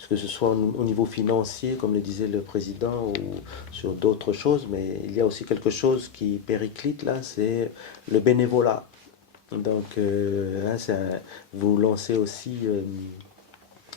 que ce soit au niveau financier, comme le disait le président, ou sur d'autres choses, mais il y a aussi quelque chose qui périclite là, c'est le bénévolat. Donc, vous lancez aussi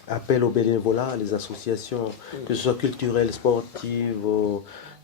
appel au bénévolat, les associations, que ce soit culturelles, sportives,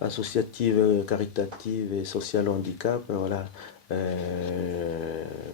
associatives, caritatives et sociales handicap. Voilà.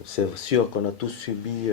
C'est sûr qu'on a tous subi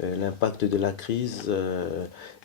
l'impact de la crise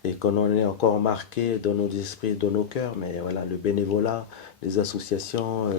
et qu'on en est encore marqué dans nos esprits et dans nos cœurs. Mais voilà, le bénévolat, les associations,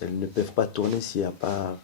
elles ne peuvent pas tourner s'il n'y a pas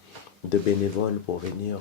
de bénévoles pour venir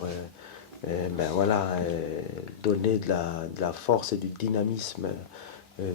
donner de la force et du dynamisme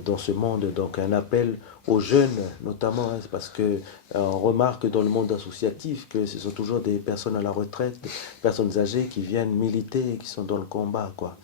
dans ce monde. Donc un appel aux jeunes notamment, hein, parce que on remarque dans le monde associatif que ce sont toujours des personnes à la retraite, des personnes âgées qui viennent militer et qui sont dans le combat, quoi.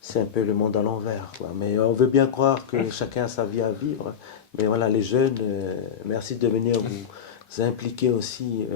C'est un peu le monde à l'envers, quoi. Mais on veut bien croire que chacun a sa vie à vivre. Mais voilà, les jeunes, merci de venir vous impliquer aussi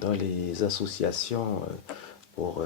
dans les associations pour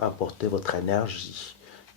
apporter votre énergie.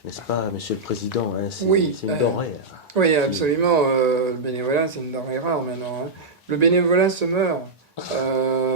N'est-ce pas, Monsieur le Président, hein, Oui, c'est une denrée. Oui, absolument. Le bénévolat, c'est une denrée rare maintenant. Hein. le bénévolat se meurt,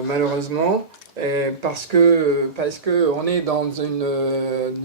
malheureusement, parce que on est dans une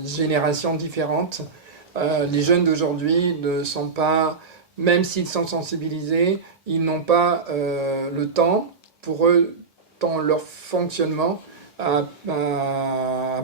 génération différente. Les jeunes d'aujourd'hui ne sont pas, même s'ils sont sensibilisés, ils n'ont pas le temps, pour eux, dans leur fonctionnement, à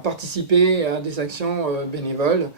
participer à des actions bénévoles.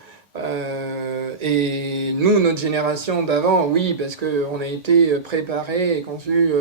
Et nous, notre génération d'avant, oui, parce qu'on a été préparés et conçus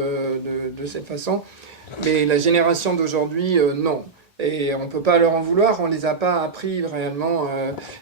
de cette façon, mais la génération d'aujourd'hui, non. Et on ne peut pas leur en vouloir, on ne les a pas appris réellement,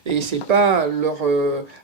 et c'est pas leur...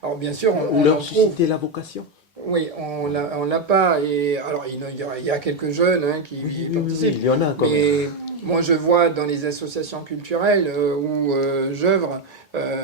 alors bien sûr, on Leur en trouve... susciter la vocation. Oui, on l'a pas. Et alors, il y a quelques jeunes qui participent. Il y en a quand même. Mais moi, je vois dans les associations culturelles où j'œuvre,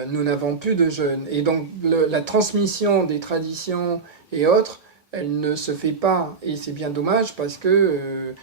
nous n'avons plus de jeunes. Et donc, la transmission des traditions et autres, elle ne se fait pas. Et c'est bien dommage parce que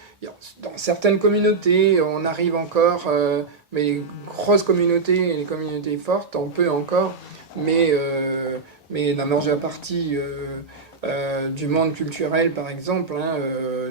dans certaines communautés, on arrive encore, mais les grosses communautés et les communautés fortes, on peut encore. Mais la majeure partie du monde culturel, par exemple,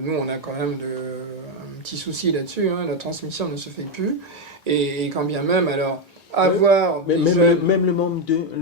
nous, on a quand même un petit souci là-dessus. La transmission ne se fait plus. Et quand bien même, alors, avoir Mais des même, jeunes... même le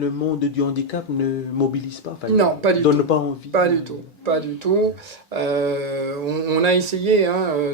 monde du handicap ne mobilise pas. Enfin, Non, pas du donne tout. pas envie. Pas du tout, pas du tout. On a essayé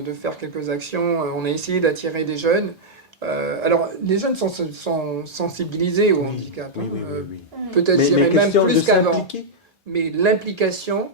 de faire quelques actions, on a essayé d'attirer des jeunes. Alors, les jeunes sont sensibilisés au Oui, handicap. oui, oui, oui, oui. Peut-être, Mais je dirais, même question de plus qu'avant. s'impliquer. Mais l'implication,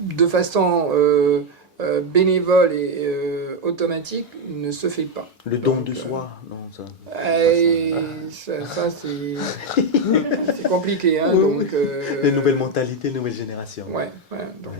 de façon bénévole et automatique, ne se fait pas. Le don Donc, de soi, non, ça. Et ça c'est compliqué. Donc, Les nouvelles mentalités, les nouvelles générations. ouais, donc,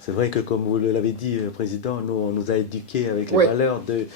C'est vrai que comme vous l'avez dit, Président, nous, on nous a éduqués avec les Ouais. valeurs de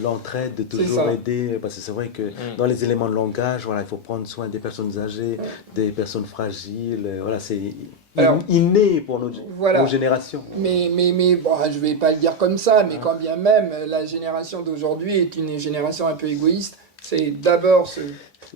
l'entraide, de toujours ça. aider, parce que c'est vrai que dans les éléments de langage, voilà, il faut prendre soin des personnes âgées, des personnes fragiles, voilà, c'est Alors, inné pour voilà. nos générations. Mais bon, je vais pas le dire comme ça, mais quand bien même, la génération d'aujourd'hui est une génération un peu égoïste. C'est d'abord se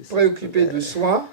préoccuper de soi,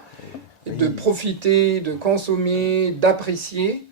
de profiter, de consommer, d'apprécier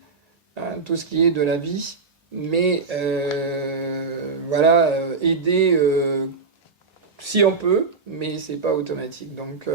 tout ce qui est de la vie, mais voilà, aider si on peut, mais c'est pas automatique. Donc,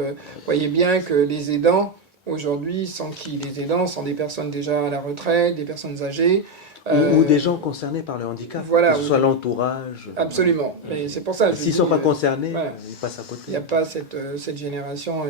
voyez bien que les aidants aujourd'hui sont qui? Les aidants sont des personnes déjà à la retraite, des personnes âgées. Ou des gens concernés par le handicap, voilà, que ce soit l'entourage. Absolument. Mais c'est pour ça. S'ils ne sont pas concernés, voilà. ils passent à côté. Il n'y a pas cette génération,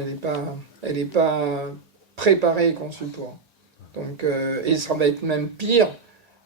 elle est pas préparée et conçue pour. Donc, et ça va être même pire,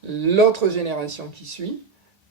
l'autre génération qui suit,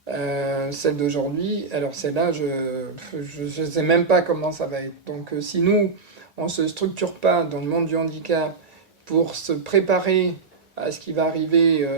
celle d'aujourd'hui, alors celle-là, je sais même pas comment ça va être. Donc, si nous, on se structure pas dans le monde du handicap pour se préparer à ce qui va arriver,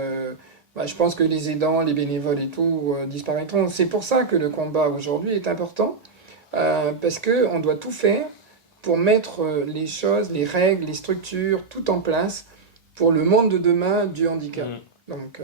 je pense que les aidants, les bénévoles et tout disparaîtront. C'est pour ça que le combat aujourd'hui est important, parce qu'on doit tout faire pour mettre les choses, les règles, les structures, tout en place pour le monde de demain du handicap. Donc,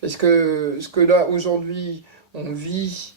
parce que ce que là, aujourd'hui, on vit,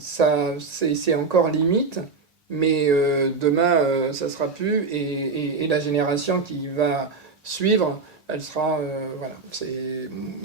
ça, c'est encore limite, mais demain, ça sera plus, et la génération qui va suivre, elle sera, voilà.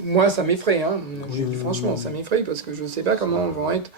Moi, ça m'effraie, je dis franchement, ça m'effraie, parce que je ne sais pas comment vont être.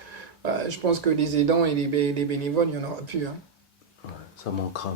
Je pense que les aidants et les bénévoles, il n'y en aura plus. Ouais, ça manquera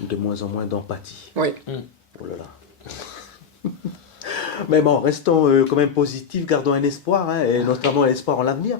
de moins en moins d'empathie. Oui. Oh là là. Mais bon, restons quand même positifs, gardons un espoir, et notamment l'espoir en l'avenir,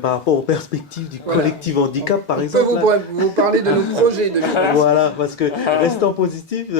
par rapport aux perspectives du collectif handicap, par exemple. On peut vous parler de nos projets de Voilà, parce que restons positifs,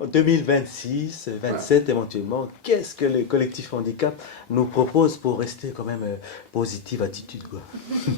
en 2026, 27 éventuellement, qu'est-ce que le collectif handicap nous propose pour rester quand même positive attitude, quoi.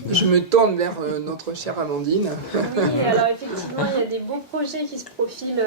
Je me tourne vers notre chère Amandine. Oui, alors effectivement, il y a des beaux projets qui se profilent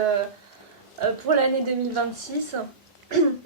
pour l'année 2026.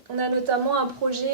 On a notamment un projet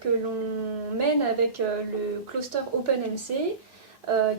que l'on mène avec le cluster OpenMC,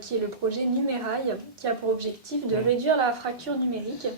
qui est le projet Numérail, qui a pour objectif de réduire la fracture numérique.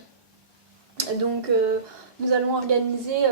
Donc nous allons organiser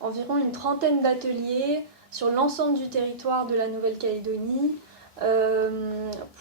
environ une trentaine d'ateliers sur l'ensemble du territoire de la Nouvelle-Calédonie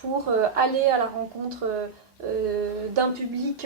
pour aller à la rencontre d'un public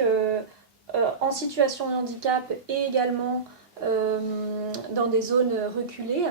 en situation de handicap et également dans des zones reculées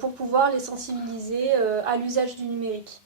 pour pouvoir les sensibiliser à l'usage du numérique.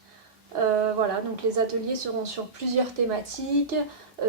Voilà, donc les ateliers seront sur plusieurs thématiques.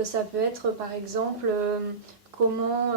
Ça peut être par exemple comment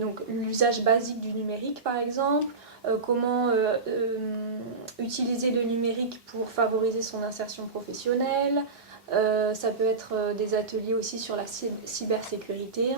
donc l'usage basique du numérique par exemple, comment utiliser le numérique pour favoriser son insertion professionnelle. Ça peut être des ateliers aussi sur la cybersécurité.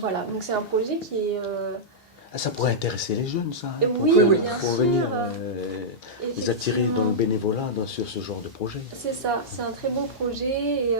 Voilà, donc c'est un projet qui est... Ça pourrait intéresser les jeunes, ça. Oui, oui. bien pour sûr. venir les attirer dans Effectivement. le bénévolat sur ce genre de projet. C'est ça, c'est un très beau projet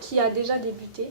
qui a déjà débuté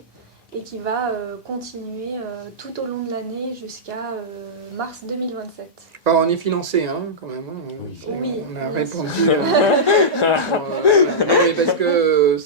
et qui va continuer tout au long de l'année jusqu'à mars 2027. Alors, on est financé, hein, quand même. Hein. Oui. Oui, On a bien répondu. Non, mais parce que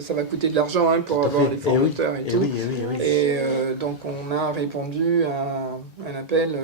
ça va coûter de l'argent hein, pour Tout à avoir fait. les formateurs et, Et tout. oui, et oui, et oui. Et donc on a répondu à un appel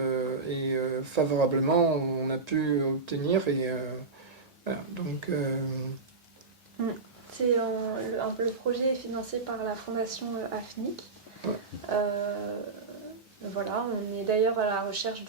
et favorablement on a pu obtenir et voilà. Donc C'est le projet est financé par la fondation AFNIC. Ouais. Voilà, on est d'ailleurs à la recherche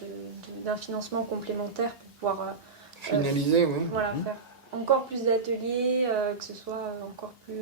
d'un financement complémentaire pour pouvoir finalisé, oui. voilà, faire encore plus d'ateliers, que ce soit encore plus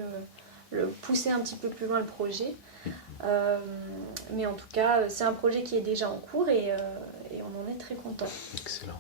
pousser un petit peu plus loin le projet. Mais en tout cas, c'est un projet qui est déjà en cours et on en est très content. Excellent.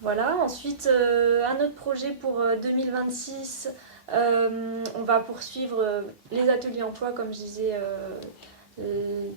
Voilà, ensuite un autre projet pour 2026, on va poursuivre les ateliers emploi comme je disais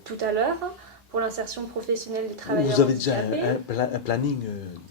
tout à l'heure pour l'insertion professionnelle des travailleurs Vous avez déjà handicapés. un planning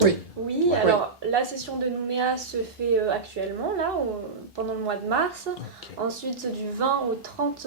Oui. Oui, Ouais. alors la session de Nouméa se fait actuellement, là, pendant le mois de mars. Ok. Ensuite, du 20 au 30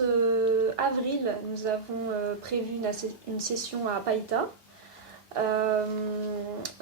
avril, nous avons prévu une session à Païta.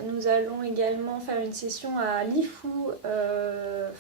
Nous allons également faire une session à Lifou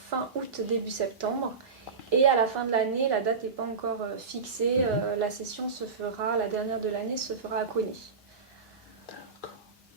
fin août, début septembre. Et à la fin de l'année, la date n'est pas encore fixée, la session se fera, la dernière de l'année se fera à Coni.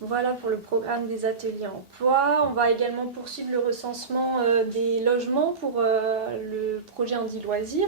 Voilà pour le programme des ateliers emploi. On va également poursuivre le recensement des logements pour le projet Handi Loisirs.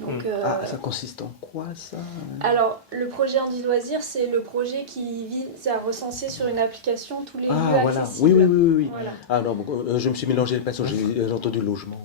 Donc, Ça consiste en quoi ça? alors, le projet Handi Loisirs, c'est le projet qui vise à recenser sur une application tous les lieux Voilà. accessibles. Oui. Voilà. Ah non, je me suis mélangé les pinceaux, j'ai entendu logement.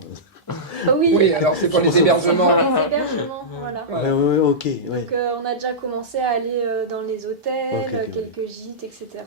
Oui, alors c'est pour les hébergements. Les hébergements, voilà. Voilà. Oui, ok. Ouais. Donc on a déjà commencé à aller dans les hôtels, Ok. quelques gîtes, etc.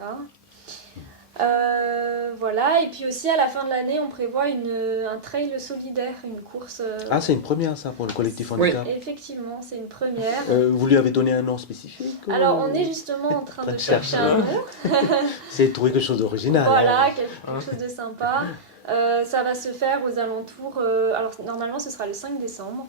Voilà, et puis aussi à la fin de l'année, on prévoit un trail solidaire, une course. Ah, c'est une première ça pour le collectif Oui. handicap. Effectivement, c'est une première. Vous lui avez donné un nom spécifique ou- Alors on est justement en train de chercher un nom. C'est trouver quelque chose d'original. Voilà, hein. quelque chose de sympa. Ça va se faire aux alentours. Alors normalement, ce sera le 5 décembre,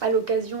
à l'occasion.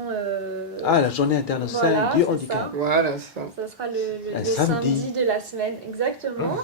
Ah, la journée internationale Voilà, du c'est handicap. Voilà, ça. Ça sera Un le samedi. samedi de la semaine, exactement.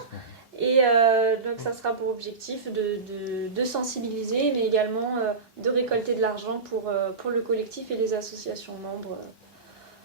Et donc ça sera pour objectif de sensibiliser, mais également de récolter de l'argent pour le collectif et les associations membres.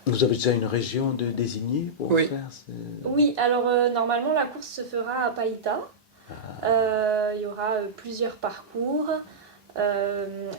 Vous avez déjà une région désignée pour Oui. faire Oui, alors normalement la course se fera à Païta. Il y aura plusieurs parcours.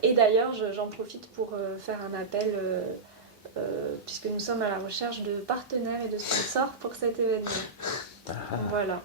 Et d'ailleurs, j'en profite pour faire un appel, puisque nous sommes à la recherche de partenaires et de sponsors pour cet événement. Voilà.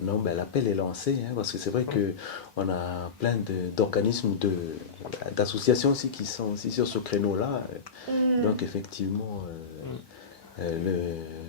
Non, ben, l'appel est lancé, hein, parce que c'est vrai qu'on a plein d'organismes, d'associations aussi qui sont aussi sur ce créneau-là. Donc effectivement,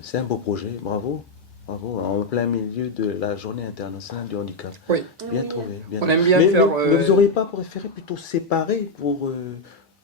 c'est un beau projet, bravo. Bravo, en plein milieu de la journée internationale du handicap. Oui. Bien Oui. trouvé. Bien On trouvé. aime bien mais, faire. mais vous n'auriez pas préféré plutôt séparer pour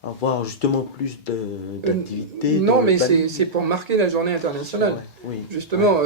avoir justement plus d'activités Non, dans le mais planning? c'est pour marquer la journée internationale. Ouais, oui. Justement,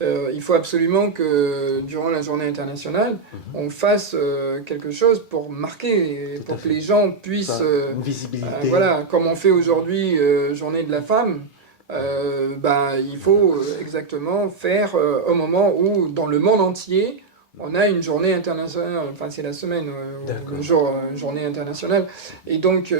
il faut absolument que durant la journée internationale, on fasse quelque chose pour marquer, Tout à pour que fait. les gens puissent, Ça, une visibilité. voilà, comme on fait aujourd'hui Journée de la femme, il faut exactement faire au moment où, dans le monde entier, on a une journée internationale, enfin c'est la semaine, D'accord. le jour, journée internationale, et donc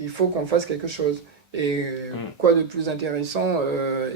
il faut qu'on fasse quelque chose. Et quoi de plus intéressant,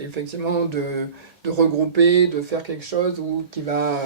effectivement, de regrouper, de faire quelque chose qui va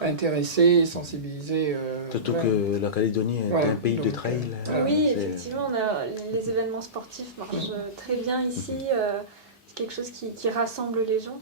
intéresser, sensibiliser. Surtout ouais. que la Calédonie est Voilà, un pays de donc, trail. voilà. Oui, C'est- effectivement, les événements sportifs marchent très bien ici. C'est quelque chose qui rassemble les gens.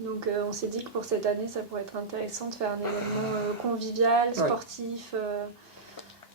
Donc on s'est dit que pour cette année, ça pourrait être intéressant de faire un événement convivial, sportif,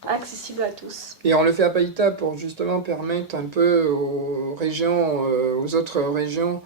accessible à tous. Et on le fait à Païta pour justement permettre un peu aux régions, aux autres régions,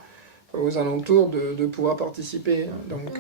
aux alentours de pouvoir participer. Donc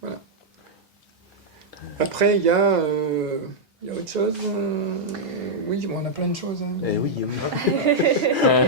voilà. Après, il y a autre chose. Oui, bon, on a plein de choses. Hein. Eh oui, on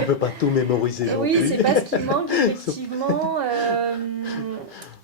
ne peut pas tout mémoriser non Oui, plus. c'est pas ce qui manque, effectivement.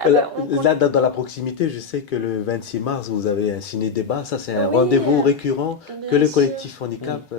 Là, dans la proximité, je sais que le 26 mars, vous avez un ciné-débat. Ça, c'est un rendez-vous récurrent que le collectif handicap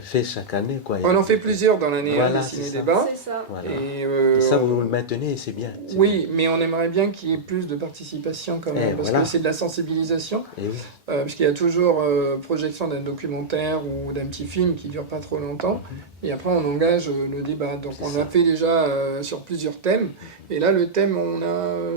fait chaque année. Quoi. On en fait plusieurs dans l'année, Voilà, des ciné-débats. C'est ça. Voilà. Et ça, vous le maintenez et c'est bien. Oui, mais on aimerait bien qu'il y ait plus de participation quand même, parce que c'est de la sensibilisation. Et oui. Puisqu'il y a toujours projection d'un documentaire ou d'un petit film qui dure pas trop longtemps, et après on engage le débat. Donc on a fait déjà sur plusieurs thèmes, et là le thème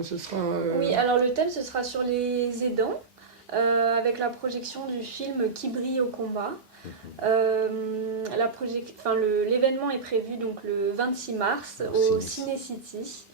ce sera... Oui, alors le thème ce sera sur les aidants, avec la projection du film Qui brille au combat. L'événement est prévu donc le 26 mars au Ciné City.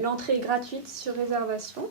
L'entrée est gratuite sur réservation.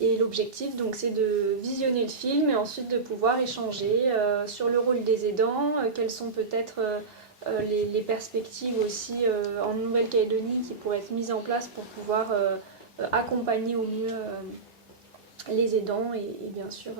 Et l'objectif, donc, c'est de visionner le film et ensuite de pouvoir échanger sur le rôle des aidants, quelles sont peut-être les perspectives aussi en Nouvelle-Calédonie qui pourraient être mises en place pour pouvoir accompagner au mieux les aidants et bien sûr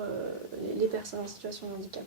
les personnes en situation de handicap.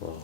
Wow.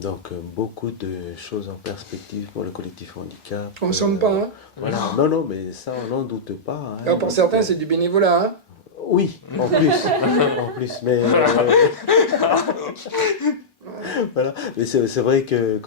Donc, beaucoup de choses en perspective pour le collectif handicap. On ne chante pas, hein. Voilà. Non, mais ça, on n'en doute pas. Hein. Alors pour certains, c'est du bénévolat, hein. Oui, en plus. En plus, mais... voilà. Mais c'est vrai que,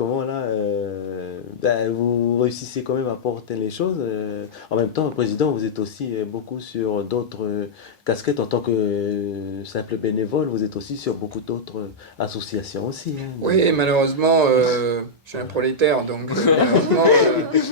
vous réussissez quand même à porter les choses. En même temps, président, vous êtes aussi beaucoup sur d'autres casquettes en tant que simple bénévole. Vous êtes aussi sur beaucoup d'autres associations aussi. Hein. Oui, malheureusement, je suis un prolétaire, donc malheureusement,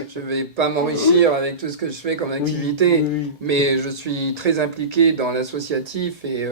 je ne vais pas m'enrichir avec tout ce que je fais comme activité, mais je suis très impliqué dans l'associatif et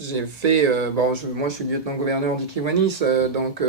j'ai fait, moi je suis lieutenant-gouverneur du Kiwanis, donc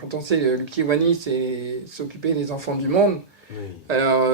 quand on sait le Kiwanis, c'est s'occuper des enfants du monde. Oui. Alors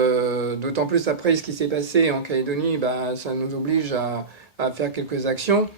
d'autant plus après ce qui s'est passé en Calédonie, ça nous oblige à faire quelques actions.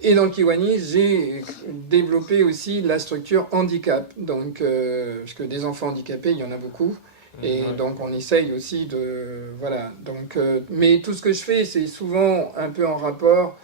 Et dans le Kiwanis, j'ai développé aussi la structure handicap, donc parce que des enfants handicapés, il y en a beaucoup. Et donc on essaye aussi de... Voilà. Donc, mais tout ce que je fais, c'est souvent un peu en rapport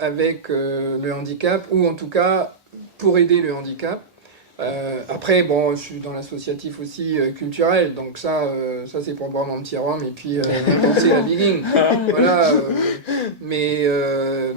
avec le handicap, ou en tout cas pour aider le handicap. Après, bon, je suis dans l'associatif aussi culturel, donc ça c'est pour boire mon petit rhum et puis danser la bigging. Voilà. Mais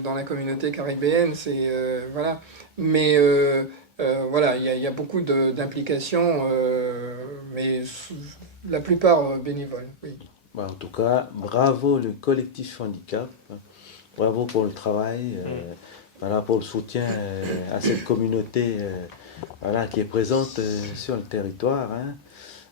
dans la communauté caribéenne, c'est... voilà. Mais... voilà, il y a beaucoup d'implications, mais la plupart bénévoles. Oui. En tout cas, bravo le collectif handicap, bravo pour le travail, voilà, pour le soutien à cette communauté voilà, qui est présente sur le territoire. Hein.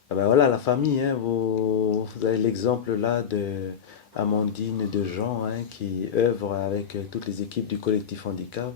Voilà, la famille, hein, vous avez l'exemple là de Amandine et de Jean hein, qui œuvrent avec toutes les équipes du collectif handicap.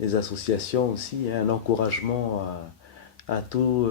Les associations aussi, hein, un encouragement à tous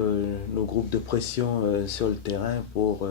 nos groupes de pression sur le terrain pour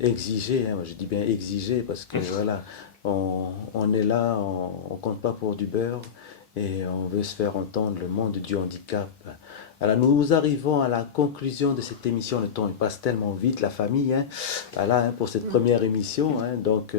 exiger, hein, je dis bien exiger parce que voilà, on est là, on compte pas pour du beurre et on veut se faire entendre le monde du handicap. Alors nous arrivons à la conclusion de cette émission, le temps il passe tellement vite, la famille, hein, voilà, hein, pour cette première émission, hein, donc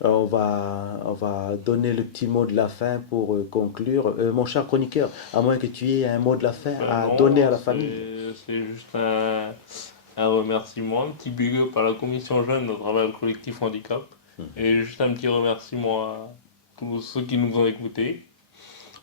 on va donner le petit mot de la fin pour conclure. Mon cher chroniqueur, à moins que tu aies un mot de la fin à donner à la famille. C'est juste un remerciement, un petit big up à la commission jeune de travail au collectif handicap. Et juste un petit remerciement à tous ceux qui nous ont écoutés,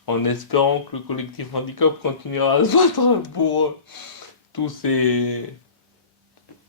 en espérant que le collectif handicap continuera à se battre pour tous ces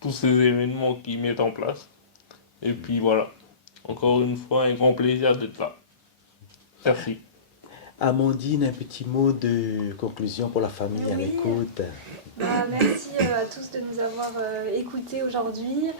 événements qu'ils mettent en place. Et puis voilà. Encore une fois, un grand plaisir d'être là. Merci. Amandine, un petit mot de conclusion pour la famille à l'écoute. Merci à tous de nous avoir écoutés aujourd'hui.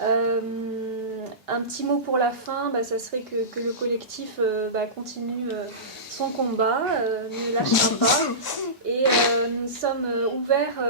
Un petit mot pour la fin, ça serait que le collectif continue son combat, ne lâchera pas. Et nous sommes ouverts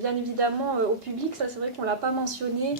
bien évidemment au public, ça c'est vrai qu'on ne l'a pas mentionné.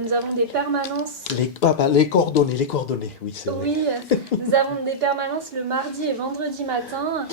Nous avons des permanences. Les coordonnées, oui c'est vrai. Oui, nous avons des permanences le mardi et vendredi matin.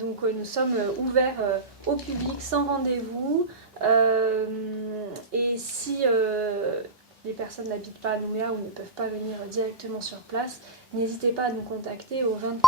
Donc nous sommes ouverts au public sans rendez-vous. Et si les personnes n'habitent pas à Nouméa ou ne peuvent pas venir directement sur place, n'hésitez pas à nous contacter au 24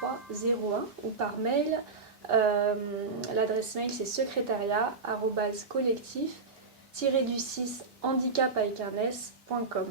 03 01 ou par mail. L'adresse mail c'est secrétariat-collectif-handicap.com.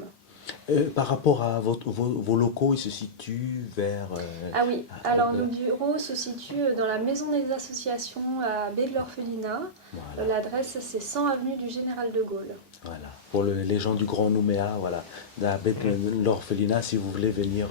Par rapport à vos locaux, ils se situent vers... Ah oui, alors nos bureaux se situent dans la maison des associations à baie de l'Orphelinat. Voilà. L'adresse c'est 100 avenue du Général de Gaulle. Voilà. Pour les gens du Grand Nouméa, voilà, la baie de l'Orphelinat, si vous voulez venir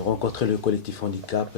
rencontrer le collectif handicap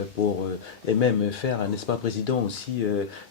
et même faire, n'est-ce pas, président, aussi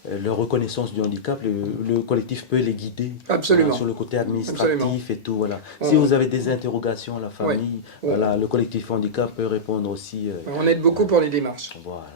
leur reconnaissance du handicap, le collectif peut les guider. Absolument. Sur le côté administratif. Absolument. Et tout. Voilà. Si vous avez des interrogations, la famille, Ouais. voilà, le collectif handicap peut répondre aussi. On aide beaucoup pour les démarches. Voilà.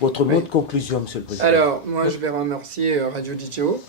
Votre mot de conclusion, Monsieur le Président. Alors, moi, je vais remercier Radio DJO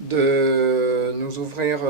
de nous ouvrir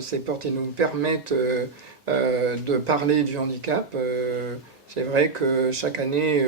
ses portes et nous permettre de parler du handicap. C'est vrai que chaque année,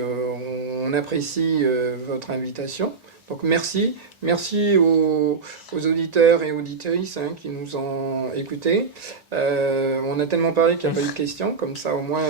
on apprécie votre invitation. Donc merci. Merci aux auditeurs et auditrices qui nous ont écoutés. On a tellement parlé qu'il n'y a pas eu de questions, comme ça au moins,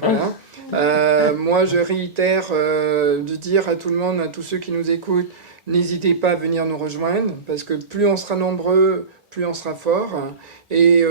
voilà. Moi, je réitère de dire à tout le monde, à tous ceux qui nous écoutent, n'hésitez pas à venir nous rejoindre, parce que plus on sera nombreux, plus on sera fort. Et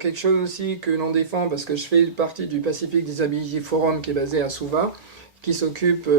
quelque chose aussi que l'on défend, parce que je fais partie du Pacific Disability Forum qui est basé à Suva, qui s'occupe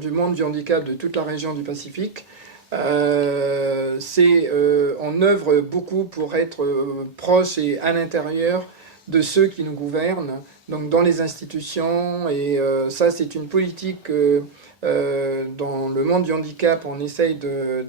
du monde du handicap de toute la région du Pacifique. On œuvre beaucoup pour être proche et à l'intérieur de ceux qui nous gouvernent, donc dans les institutions, et ça c'est une politique dans le monde du handicap on essaye de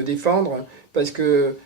défendre, parce que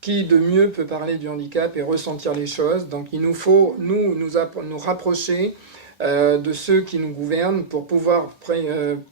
qui de mieux peut parler du handicap et ressentir les choses, donc il nous faut nous rapprocher de ceux qui nous gouvernent pour pouvoir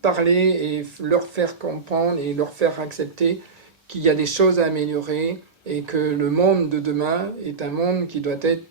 parler et leur faire comprendre et leur faire accepter qu'il y a des choses à améliorer et que le monde de demain est un monde qui doit être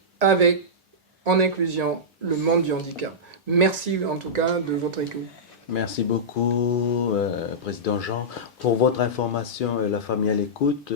en inclusion, le monde du handicap. Merci en tout cas de votre écoute. Merci beaucoup, Président Jean. Pour votre information, la famille à l'écoute,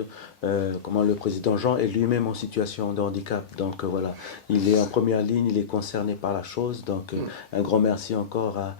comment le Président Jean est lui-même en situation de handicap. Donc voilà, il est en première ligne, il est concerné par la chose. Donc un grand merci encore à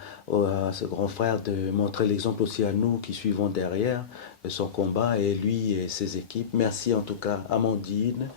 ce grand frère de montrer l'exemple aussi à nous qui suivons derrière son combat et lui et ses équipes. Merci en tout cas, Amandine.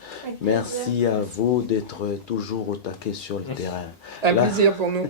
Merci à vous d'être toujours au taquet sur le terrain. Un plaisir pour nous.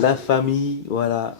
La famille, voilà,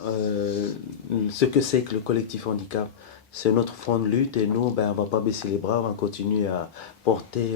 ce que c'est que le collectif handicap, c'est notre front de lutte et nous, on ne va pas baisser les bras, on va continuer à porter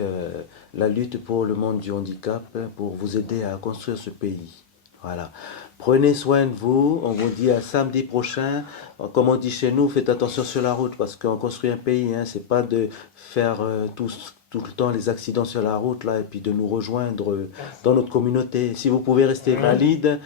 la lutte pour le monde du handicap, pour vous aider à construire ce pays. Voilà. Prenez soin de vous, on vous dit à samedi prochain. Comme on dit chez nous, faites attention sur la route parce qu'on construit un pays, c'est pas de faire tout le temps les accidents sur la route là, et puis de nous rejoindre dans notre communauté. Si vous pouvez rester valide,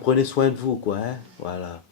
prenez soin de vous, quoi. Voilà.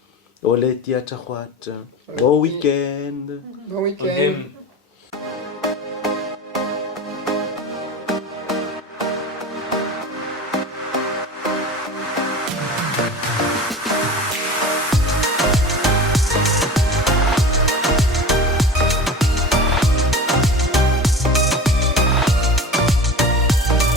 Ole tia chahwat. Bon week-end. Bon week-end. Ok.